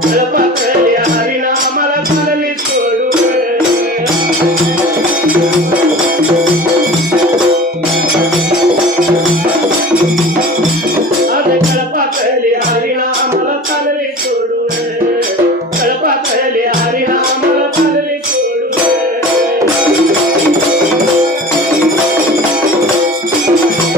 कळपातली हरिण आम्हाला चालली सोडून.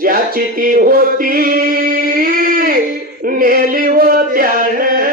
ज्याची ती होती नेली व त्यानं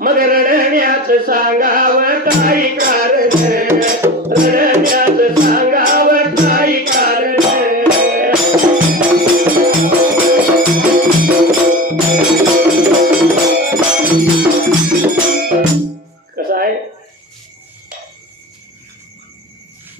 मग रडण्याच सांगावं काही कारण रडण्याच सांगावं काही कारण कसं आहे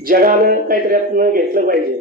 जगानं काहीतरी आपण घेतलं पाहिजे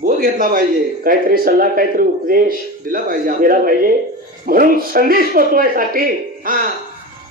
बोध घेतला पाहिजे काहीतरी सल्ला काहीतरी उपदेश दिला पाहिजे दिला पाहिजे म्हणून संदेश पोचवायसाठी हा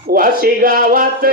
वाशी गावात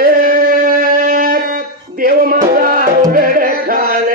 देव माझा उघड खान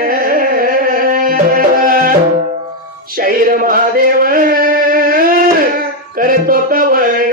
शहीर महादेव करतो तवण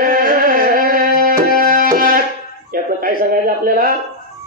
यातलं काय सांगायचं आपल्याला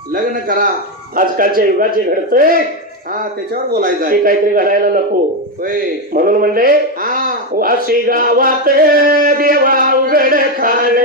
लग्न करा आजकालच्या युगात जे घडतंय हा त्याच्यावर बोलायचं ते आहे काहीतरी घडायला नको होय म्हणून म्हणले हा वाशी गावात देवा उघड खान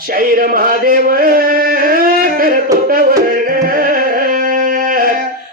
शहीर महादेव करतो तवण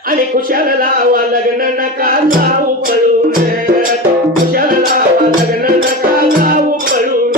आणि खुशाल लावा लग्न नका लावू पळून खुशाल लावा लग्न नका लावू पळून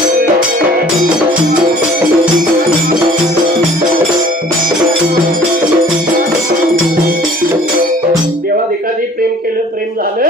देवाधिकाधी प्रेम केलं प्रेम झालं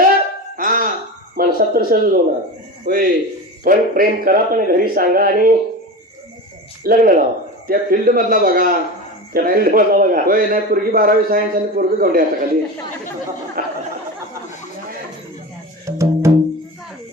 हा माणसात तर सहज होणार होय पण प्रेम करा पण घरी सांगा आणि लग्न लावा त्या फील्ड मधला बघा त्या फील्ड मधला बघा होय नाही पोरगी 12वी सायन्स आणि पोरगी गवडे आता खाली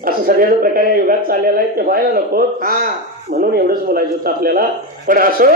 असं सगळ्याच प्रकारे या युगात चाललेला आहे ते व्हायला नको हा म्हणून एवढंच बोलायचं होतं आपल्याला पण असं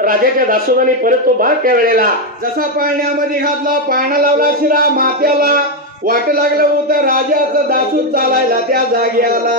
राजाच्या दासोबाने परत तो भाग त्या वेळेला जसा पाळण्यामध्ये घातला पाळणा लावला शिरा मात्याला वाट लागलं होतं राजाचं दासूद चालायला त्या जागी आला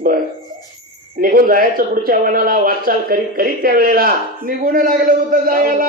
बर निघून जायचं पुढच्या वनाला वाटचाल करीत करीत त्या वेळेला निघून लागलं होतं जायला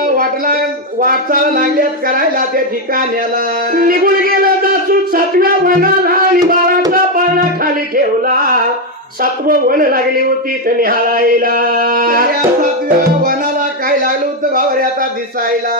वाटचाल लागल्यात करायला त्या ठिकाण्याला निघून गेला दासूद 7व्या वनाला आणि बाळाचा पाळणा खाली ठेवला 7वं वन लागली होती तर निहाळायला या 7व्या वनाला काय लागलं होतं भावरे आता दिसायला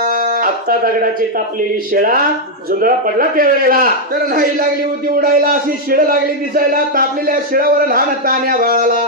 आत्ता दगडाची तापलेली शेळा जुंधळा पडला त्या वेळेला तर नाही लागली होती उडायला अशी शिळ लागली दिसायला तापलेल्या शिळावर लहान तान्या बाळाला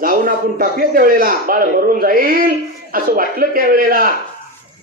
जाऊन आपण टाकूया त्या वेळेला बाळ मरून जाईल असं वाटलं त्या वेळेला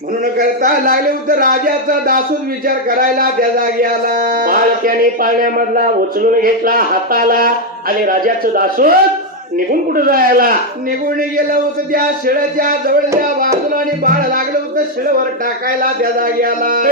म्हणून करता लागले होते राजाचा दासूद विचार करायला त्या जागी आला बाळ त्याने पाळण्यामधला उचलून घेतला हाताला आणि राजाचं दासूद निघून कुठं जायला निघून गेलं होतं त्या शिळच्या जवळच्या बाजूला आणि बाळ लागलं होतं शिळवर टाकायला त्या जागी आला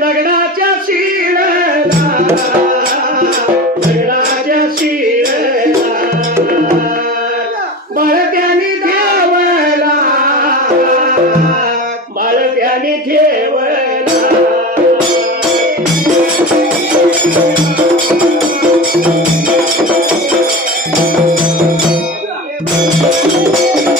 दगडाच्या शिळेला दगडाच्या शिळेला बाळ त्याने ठेवला बाळ त्याने ठेवला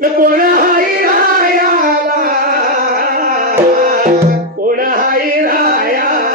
कोण हाय रायाला कोण हाय रायाला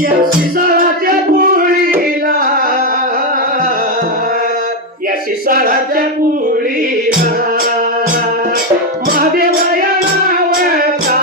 या शिसाळाच्या गोळीला या शिसाळाच्या गोळीला महादेव या नावता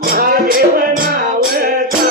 महादेव नावता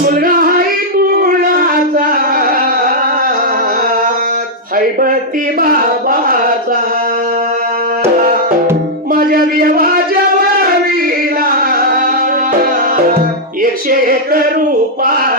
मुलगा हाय कुणाचा हैबती बाबाचा माझ्या देवाच्या वावीला 101 रुपया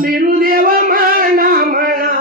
बिरुदेव म्हणा म्हणा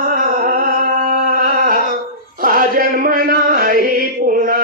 हा जन्म नाही पुन्हा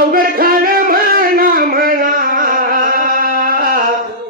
अवघड खाण म्हणा म्हणा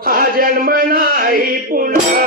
हा जन्म नाही पुन्हा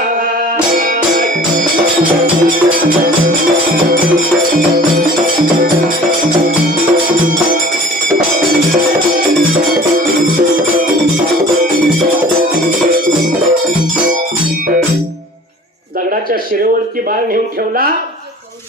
दगडाच्या शिरेवरती बाळ नेऊन ठेवला.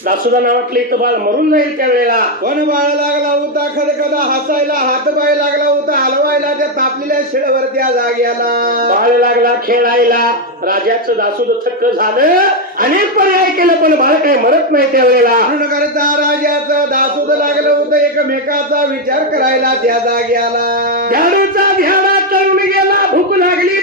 दासोदा नावातले इथं बाळ मरून जाईल त्यावेळेला. पण बाळ लागला होता खदखदा हसायला, हातपाय लागला होता हलवायला त्या तापलेल्या शिळवर त्या जाग्याला. बाळ लागला खेळायला. राजाचं दासोद थक्क झालं. अनेक पर्याय केलं पण बाळ काही मरत नाही त्यावेळेला. म्हणून करता राजाचं दासोद लागलं होतं एकमेकाचा विचार करायला त्या जाग्याला. झाडूचा झाडा करून गेला. भूक लागली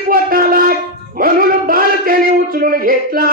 पोटाला म्हणून बाळ त्याने उचलून घेतला.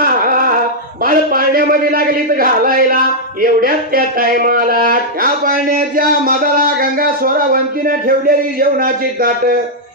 बाळ पाळण्यामध्ये लागली तर घालायला. एवढ्यात त्या टायमाला त्या पाळण्याच्या मधाला गंगा स्वरावंतीने ठेवलेली जेवणाची ताट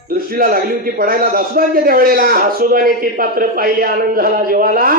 दृष्टीला लागली होती पडायला दासोदांच्या त्या वेळेला. दासोदाने ती पात्र पाहिली. आनंद झाला जीवाला.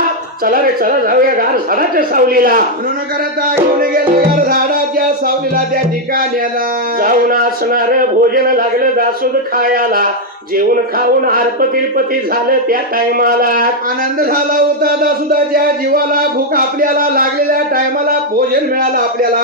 चला रे चला जाऊया गार झाडाच्या सावलीला. म्हणून करता घेऊन गेला गार झाडाच्या सावलीला त्या ठिकाण्याला. जाऊन असणार भोजन लागलं दासोद खायला. जेवण खाऊन आरपतिरपती झालं त्या टायमाला. आनंद झाला होता दासोदाच्या जीवाला. भूक आपल्याला लागलेल्या टायमाला भोजन मिळालं आपल्याला.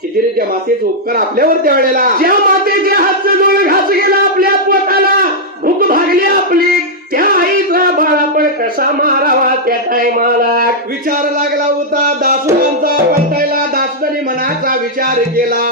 किती रे त्या मातेचा उपकार आपल्यावर त्या वेळेला. ज्या मातेच्या हातचं जोड घास गेला आपल्या पोटाला. भूक भागली आपली. त्या आईचा बाळा पण कसा मारावा त्या टायमाला. विचार लागला होता दासोदांचा पलटायला. दासोदांनी मनाचा विचार केला.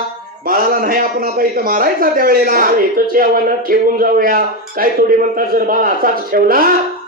बाळाला नाही आपण आता इथं मारायचा त्या वेळेला. इथंच यावाना ठेवून जाऊया. काय थोडी म्हणतात जर बाळ असाच ठेवला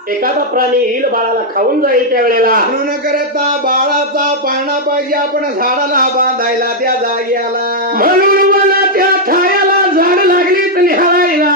एखादा प्राणी येईल बाळाला खाऊन जाईल त्या वेळेला. म्हणून करता बाळाचा पाळणा पाहिजे आपण झाडाला बांधायला त्या जाग्याला. म्हणून मला त्या ठायाला झाड लागली तर निहाळायला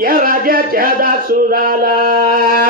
या राजाच्या दासोदाला.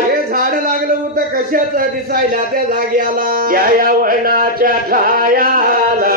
हे झाड लागलं होतं कशाच दिसायला त्या जाग्याला. या वनाच्या ठायाला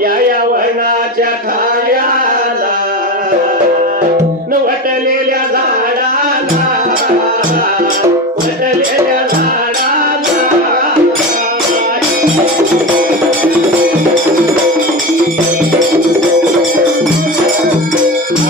या वनाच्या ठायाला वटलेल्या झाडाला वटलेल्या झाडाला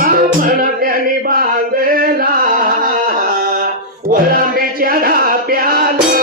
आपण त्याने बांधला वरांब्याच्या ढाप्याला.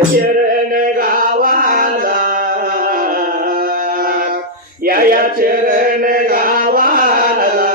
चरण गावाला या चरण गावाला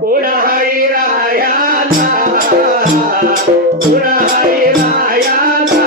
कोण हाई रायाला कोण हाई रायाला.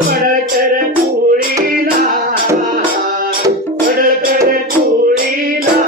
पडकर कुळीला पडकर कुळीला.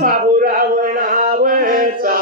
बाबूराव नावचा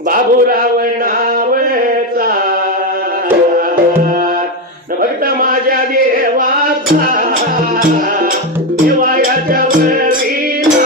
बाबूराव नावचा भक्त माझ्या देवाचा देवाच्या वरीला.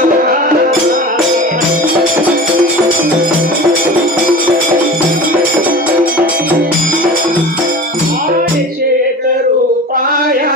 शेत रूपाया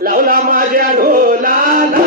लावला माझ्या ढोलाला.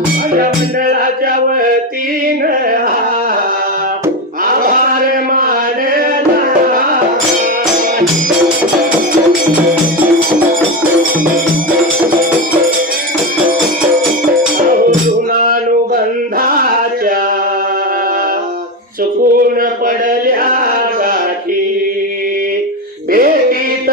माझ्या मंडळाच्या वतीनं आभार मानला.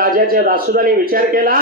राजाच्या दासुदाने विचार केला,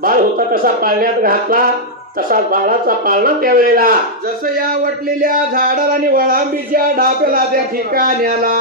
बाळ होता तसा पाळण्यात घातला, तसा बाळाचा पाळणा त्यावेळेला. जसं या वटलेल्या झाडाला आणि वळांबीच्या ढाप्याला त्या ठिकाण्याला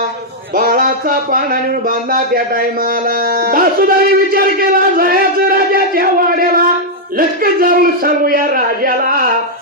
बाळाचा पाळणा नेऊन बांधला त्या टायमाला. दासुदाने विचार केला, जायचं राजाच्या वाड्याला, लटकत जाऊन सांगूया राजाला,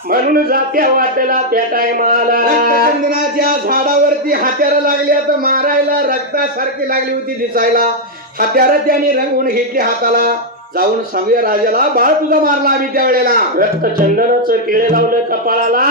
म्हणून जात्या वाटेला त्या टायमाला. रक्तचंदनाच्या झाडावरती हत्यारं लागली तर मारायला, रक्तासारखी लागली होती दिसायला. हत्यारं त्यांनी रंगवून घेतली हाताला, जाऊन सांगूया राजाला, बाळ तुझा मारला आम्ही त्यावेळेला. रक्तचंदनाचं केळे लावलं कपाळाला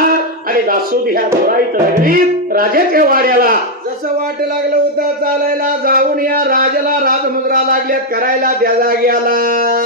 आणि दासोद ह्या देवाईत नगरीत राजाच्या वाड्याला. जसं वाट लागलं होतं चालायला, जाऊन या राजाला राजमुद्रा लागल्यात करायला त्या जाग्याला.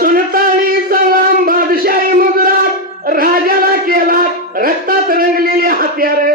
सुलतानी सलाम बादशाही मुद्रात राजाला केला, रक्तात रंगलेली हत्यारे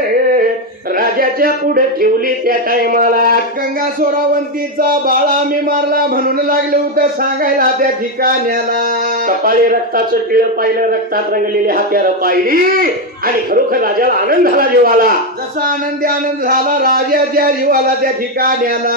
राजाच्या पुढे ठेवली त्या टायमाला. गंगा सोरावंतीचा बाळा मी मारला म्हणून लागलं होतं सांगायला त्या ठिकाण्याला. कपाळी रक्ताचं टिळ पाहिलं, रक्तात रंगलेली हत्यारं पाहिली आणि खरोखर राजाला आनंद झाला जीवाला. जसा आनंद झाला राजाच्या जीवाला त्या ठिकाण्याला.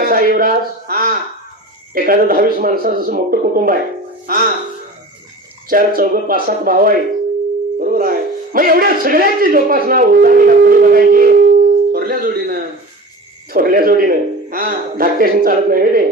कसा युवराज, हा एखादं 10-20 माणसाचं जसं मोठं कुटुंब आहे, हा 4 चौघ 5-7 भाव आहेत, बरोबर आहे. मग एवढ्या सगळ्यांची जोपासना होताना बघायची. थोरल्या जोडीनं थोरल्या जोडीनं हा धाकट्याशी चालत नाही रे.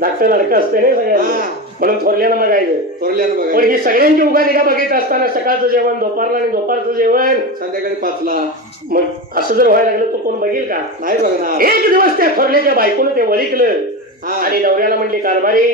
धाकटं लडकं असते ना सगळ्यांना, म्हणून थोरल्यानं बघायचं. थोरल्यानं पण बघा ही सगळ्यांची उगानिगा बघित असताना सकाळचं जेवण, दुपारला आणि दुपारचं जेवण, संध्याकाळी 5ला. मग असं जर व्हायला लागलं तर कोण बघील का? नाही बघणार. एक दिवस त्या थोरल्याच्या बायकोनं ते वळिकलं आणि नवऱ्याला म्हणली, कारभारी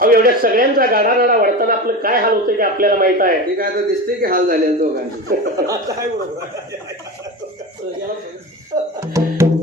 अहो एवढ्या सगळ्यांचा गाडानाडा वाढताना आपलं काय हाल होतं ते आपल्याला माहित आहे. ते काय तर दिसते की हाल झाले दोघांचे.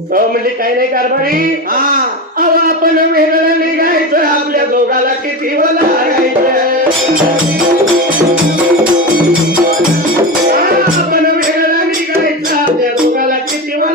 म्हणजे काय नाही कारभारी, अहो आपण वेगळं निघायचं, आपल्या दोघाला किती वला आपण वेगळं निघायचं, आपल्या दोघाला किती वला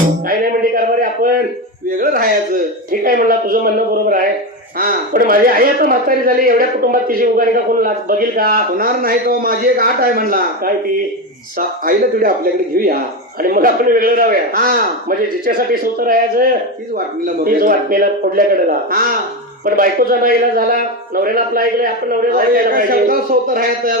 काय नाही म्हणजे कारभारी आपण वेगळं राहायचं. ठीक आहे म्हणला, तुझं म्हणणं बरोबर आहे. हा पण माझी आई आता म्हातारी झाली, एवढ्या कुटुंबात तिची उगानिका कोण बघील का? होणार नाही तो. माझी एक आठ आहे म्हणला. काय ती? आईला थोडी आपल्याकडे घेऊया आणि मग आपण वेगळं राहूया. हा म्हणजे जिच्यासाठी स्वतः राहायचं तीच वाटणीला तीच वाटणीला पुढल्या कडेला. हा पण बायकोचा नाही इलाज झाला, नवऱ्याला आपलं ऐकलंय, आपण नवऱ्याला ऐकायला पाहिजे. स्वतः राहायला तयार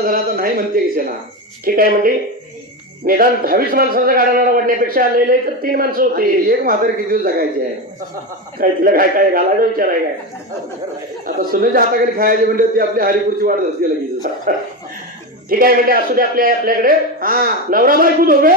झाला तर नाही म्हणते कशाला. ठीक आहे म्हणजे निदान 10-20 माणसाचा गाडानाडा वाढण्यापेक्षा आलेले तर 3 माणसं होती. एक म्हातारी किती दिवस जगायची आहे. काय तिला काय काय घालायचं विचाराय काय? आता सुनेच्या हाताखाली खायची म्हणजे ती आपली हरिपूरची वाढ असते लगेच. ठीक आहे म्हणजे असू दे आपल्याकडे हा नवरा बायको दोघे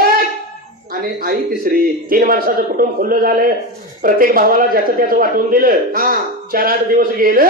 आणि आई तिसरी. 3 माणसाचं कुटुंब खुल्लं झालं. प्रत्येक भावाला ज्याचं त्याचं वाटून दिलं. हा 4-8 दिवस गेलं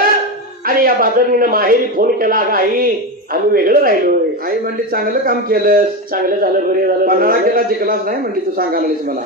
आणि या बादरणीनं माहेरी फोन केला, अगं आई आम्ही वेगळं राहिलोय. आई म्हणली चांगलं काम केलंस, चांगलं झालं, बरे झालं. पन्हाळा केला जिंकलाच नाही म्हणली, तू सांगायला मला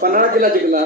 पन्हाळा केला जिंकला.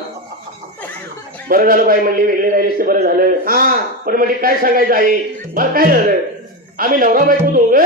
बरं झालं बाई म्हणली, वेगळे राहिलेस ते बरं झालं. हा पण म्हणजे काय सांगायचं आई, मला काय झालं, आम्ही नवरा बायको दोघं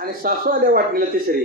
आणि सासू आल्या वाटणीला तिसरी.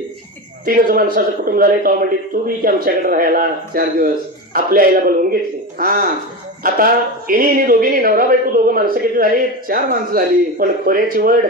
3च माणसाचं कुटुंब झालंय. तेव्हा म्हणली तू बी की आमच्याकडे राहायला. 4 दिवस आपल्या आईला बोलवून घेतली. हा आता इनी दोघींनी नवरा बायको दोघं माणसं किती झाली? 4 माणसं झाली. पण खोऱ्याची वड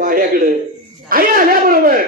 पायाकडे. आई आल्याबरोबर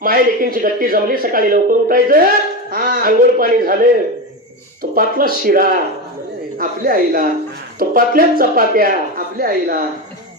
माय लेकींची गट्टी जमली. सकाळी लवकर उठायचं, आंघोळ पाणी झालं, तुपातला शिरा आपल्या आईला, तुपातल्या चपात्या आपल्या आईला.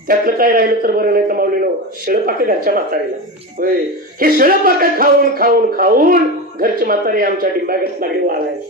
त्यातलं काय राहिलं तर बरं नाही तर माऊलीनो शिळपाके घरच्या म्हातारीला. होय हे शिळपाके खाऊन खाऊन खाऊन घरची म्हातारी आमच्या डिंबागत लागली वाळायला.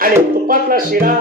आणि तुपातला शिरा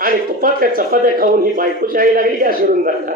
आणि तुपातल्या चपात्या खाऊन ही बायकोची आई लागली का शिरून जाणार.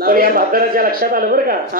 पण या म्हाताऱ्याच्या लक्षात आलं बरं का.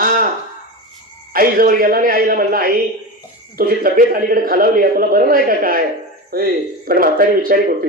आई जवळ गेला आणि आईला म्हणला, आई तुझी तब्येत अलीकडे खालावली आहे, तुला बरं नाही का काय? पण म्हातारी विचारी होती,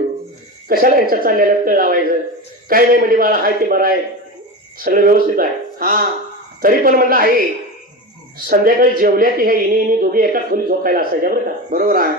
कशाला यांच्यात चाललेलं कळ लावायचं. काही नाही म्हणजे बाळा हाय ते बरं आहे, सगळं व्यवस्थित आहे. तरी पण म्हणलं आई संध्याकाळी जेवल्या की ह्या इनी दोघी एका खोली झोपायला असायच्या बरं का. बरोबर आहे.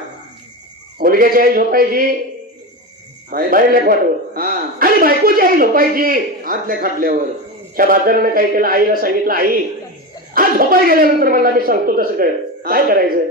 मुलग्याची आई झोपायची बाहेरल्या खाटवर आणि बायकोची आई झोपायची आतल्या खाटल्यावर. ह्या बाजारानं काय केलं, आईला सांगितलं, आई आज झोपाय गेल्यानंतर म्हणला मी सांगतो तसं कर. काय करायचं,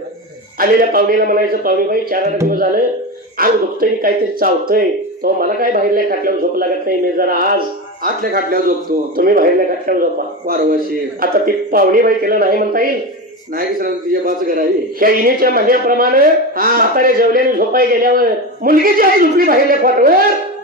आलेल्या पाहुणीला म्हणायचं, पाहुणीबाई 4-8 दिवस झालं अंग दुखतंय काहीतरी चावतंय, तो मला काय बाहेरल्या खाटल्यावर झोप लागत नाही, मी जरा आज आतल्या खाटल्या झोपतो तुम्ही बाहेरल्या खाटल्यावर झोपा. वारवाशी आता ती पाहुणी बाई तिला नाही म्हणता येईल. नाही की सर तिच्या बाच घर आहे ह्या इनेच्या म्हणण्याप्रमाणे म्हातारे जेवल्याने झोपाय गेल्यावर मुलगीची आई झोपली बाहेरल्या खाटवर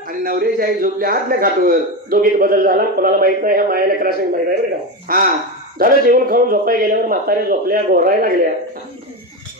आणि नवऱ्याची आई झोपली आतल्या खाटवर. दोघीत बदल झाला. कोणाला माहित नाही. ह्या मायाला क्रासिंग माहित आहे बरं का. हा झालं जेवण खाऊन झोपाय गेल्यावर म्हातारे झोपल्या गोराय लागल्या.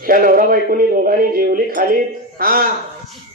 ह्या नवरा बायकोनी दोघांनी जेवली खाली हा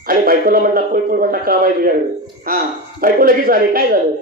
आणि बायकोला म्हणला पोय पोय म्हणला काम आहे तुझ्याकडे. हा बायको लगेच आली. काय झालं?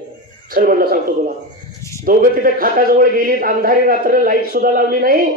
चल म्हणलं सांगतो तुला. दोघं तिथे खाटाजवळ गेलीत. अंधारी रात्र लाईट सुद्धा लावली नाही.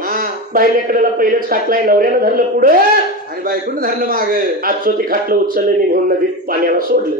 बाहेरल्याकडेला पहिलेच खाटलाय. नवऱ्यानं धरलं पुढे आणि बायकोनं धरलं माग. आजचं ती खाटलं उचललं नेऊन नदीत पाण्याला सोडलं.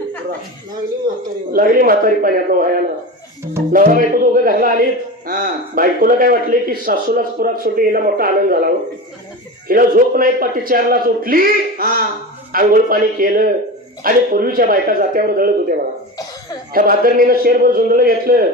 लागली म्हातारी पाण्यात व्हायला. नवरा बायको दोघं घरला आलीत. बायकोला काय वाटले की सासूलाच पुरात सोडली. हिला मोठा आनंद झाला. हिला झोप नाही. पाठी 4लाच उठली. आंघोळ पाणी केलं आणि पूर्वीच्या बायका जात्यावर दळत होत्या मला. ह्या भादरणीनं शेरभर झुंजळ घेतलं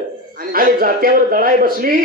आणि जात्यावर दळाय बसली.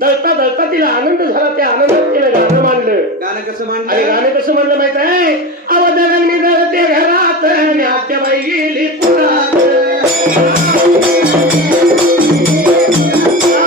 दळता दळता तिला आनंद झाला. त्या आनंदात तिला गाणं मांडलं. गाणं कसं मांडलं? आणि गाणं कसं म्हणलं माहित आहे? अवदळण मी दळते घरात आत्याबाई गेली पुरात.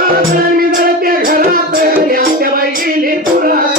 अवदळण मी दळते घरात आत्याबाई गेली पुरात.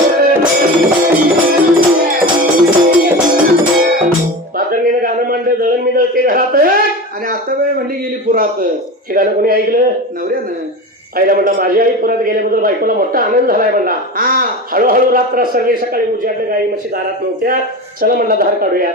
भादरणीनं गाणं मांडलं. दळण मी दळते घरात आणि आता बाई म्हणली गेली पुरात. हे गाणं कोणी ऐकलं? नवऱ्यानं. आईला म्हणला माझी आई पुरात गेल्याबद्दल बायकोला मोठा आनंद झालाय म्हणला. हळूहळू रात्र सर्वे सकाळी उजाडले. गाई म्हशी दारात नव्हत्या. चला म्हणला धार काढूया.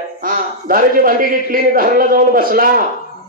दाराची भांडी घेतली आणि दाराला जाऊन बसला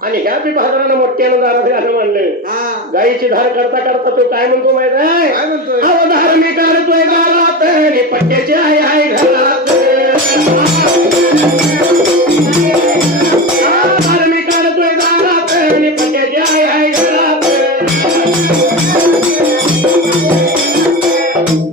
आणि ह्या बी भादरानं मोठ्यानं दारात गाणं मांडलं. गाईची धार करता करता तो काय म्हणतो माहित आहे? काय म्हणतोय? अहो धार मी काढतोय दारात आणि पट्ट्याची आई आहे घरात. धार मी काढतोय दारात आणि पट्ट्याची आई आहे घरात.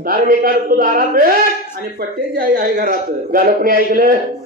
धार मी काढतो दारात आणि पट्ट्याची आई आहे घरात. गाणं कोणी ऐकलं?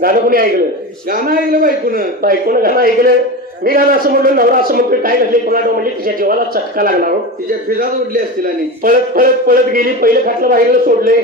गाणं कोणी ऐकलं? गाणं ऐकलं बायकोनं. बायकोनं गाणं ऐकलं. मी गाणं असं म्हणलं. नवरा असं म्हणतोय. काय घडले कोणाला म्हणली. तिच्या जीवाला चटका लागला. तिच्या फिजात उडली असतील आणि पळत पळत पळत गेली. पहिलं खाटलं बाहेर सोडले.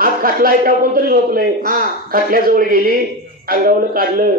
आत खाटला ऐकावं कोणतरी झोपले. खाटल्याजवळ गेली. अंगावलं काढलं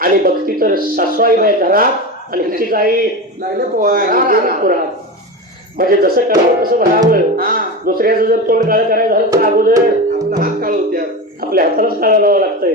आणि बघती तर सासूबाई बाई घरात आणि तिची आई लागले पोहायला पुरात. म्हणजे जसं करावं तसं भरावं. दुसऱ्याचं जर तोंड काळं करायचं झालं तर अगोदर आपला हात काळ होत्या. आपल्या हातालाच काळा लावावं लागतंय.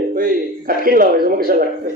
काटकीन लावायचं मग कशाला लागतंय.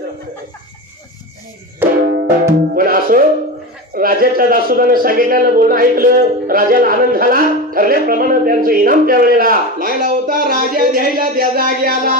पण असं राजाच्या दासोदानं सांगितलेलं बोलणं ऐकलं. राजाला आनंद झाला. ठरल्याप्रमाणे त्यांचं इनाम त्यावेळेला लागला होता. राजा द्यायला त्या जागी आला.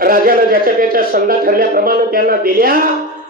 राजानं ज्याच्या त्याच्या संधा ठरल्याप्रमाणे त्यांना दिल्या.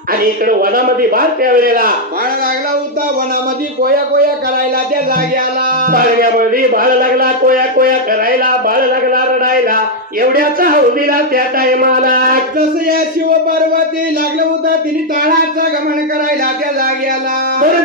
आणि इकडे वनामध्ये बाळ त्यावेळेला बाळ लागला होता. वनामध्ये कोया कोया करायला त्या जागी आला. बाळण्यामध्ये बाळ लागला. कोया कोया करायला. बाळ लागला रडायला. एवढ्याचा हौदीला त्या टायमाला. तसं या शिव पार्वती लागलं होता. तिने ताळाचा गमन करायला त्या जागी आला.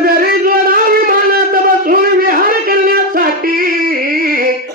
जरी जोडा विमानात बसून विहार करण्यासाठी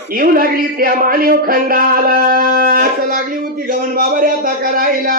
येऊ लागली त्या मानव खंडाला. असं लागली होती गमन बाबा आता करायला.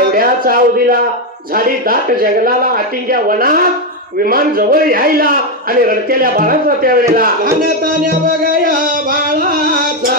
एवढ्या चावदीला झाली दाट जंगलाला. आटिंग्या वनात विमान जवळ यायला आणि रडतेल्या बाळाचा त्यावेळेला लहानतान्या बघाया बाळाचा.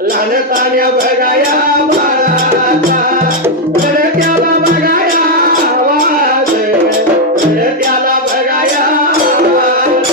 लहानतान्या बघाया बाळाचा. रडत्याला बघाया आवाज. रडत्याला बघाया आवाज.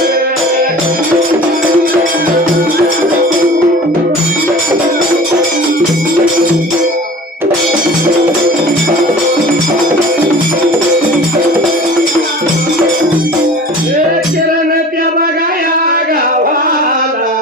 चरण त्या बघाया गावाला.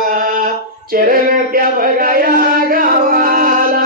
चरण त्या बघाया गावाला.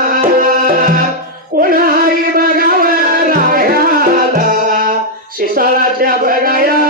कोणाही बघावं राह्याला. शिसाळाच्या बघाया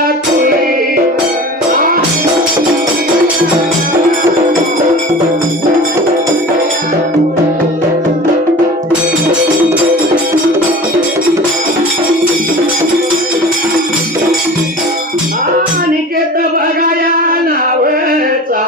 अनिकेत बघाया नावचा.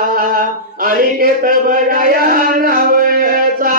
अनिकेत बघाया नावचा.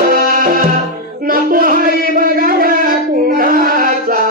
नको हाई बघाया कुणाचा.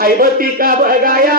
हैबती का बघाया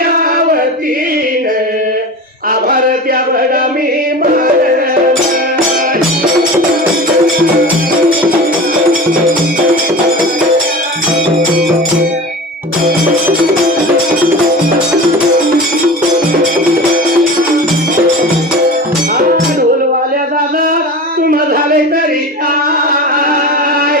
झाले तरी काय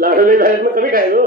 लाडू झाले मग कमी काय गो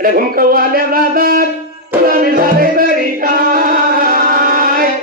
अरे घुमकवाल्या दादात तुला मी झाले तरी काय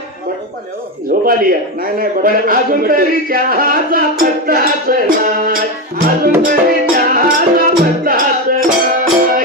झोप आली आहे नाही नाही पण अजून तरी चहाचा पत्ताच नाही अजून तरी चहाचा पत्ताच नाही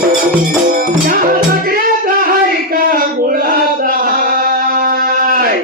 चहा साखरेचा आहे का गुळाचा आहे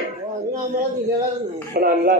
पण आणला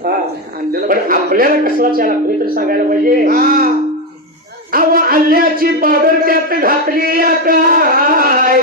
हा पण आपल्याला कसला चहा लागतो तर सांगायला पाहिजे अव आल्याची पावडर त्यात घातली या काय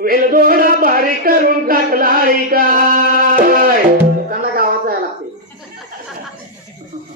वेलदोडा बारीक करून टाकलाय काय लोकांना गावात जायला लागते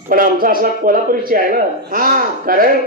पण आमचा असा कोल्हापुरीची आहे ना हा कारण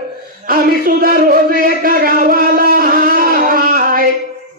आम्ही सुद्धा रोज एका गावाला हाय.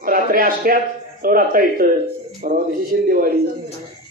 रात्री असत्यात तो रात्र इथं परवा दिवशी शिंदेवाडी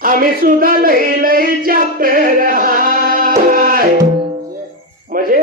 आम्ही सुद्धा लई लई चाप्टर हाय म्हणजे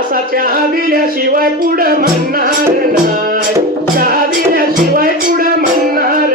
असा चहा दिल्याशिवाय पुढं म्हणणार नाही चहा दिल्याशिवाय पुढं म्हणणार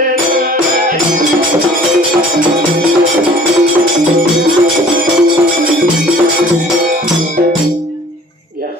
घ्या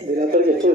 दिला तर घेतो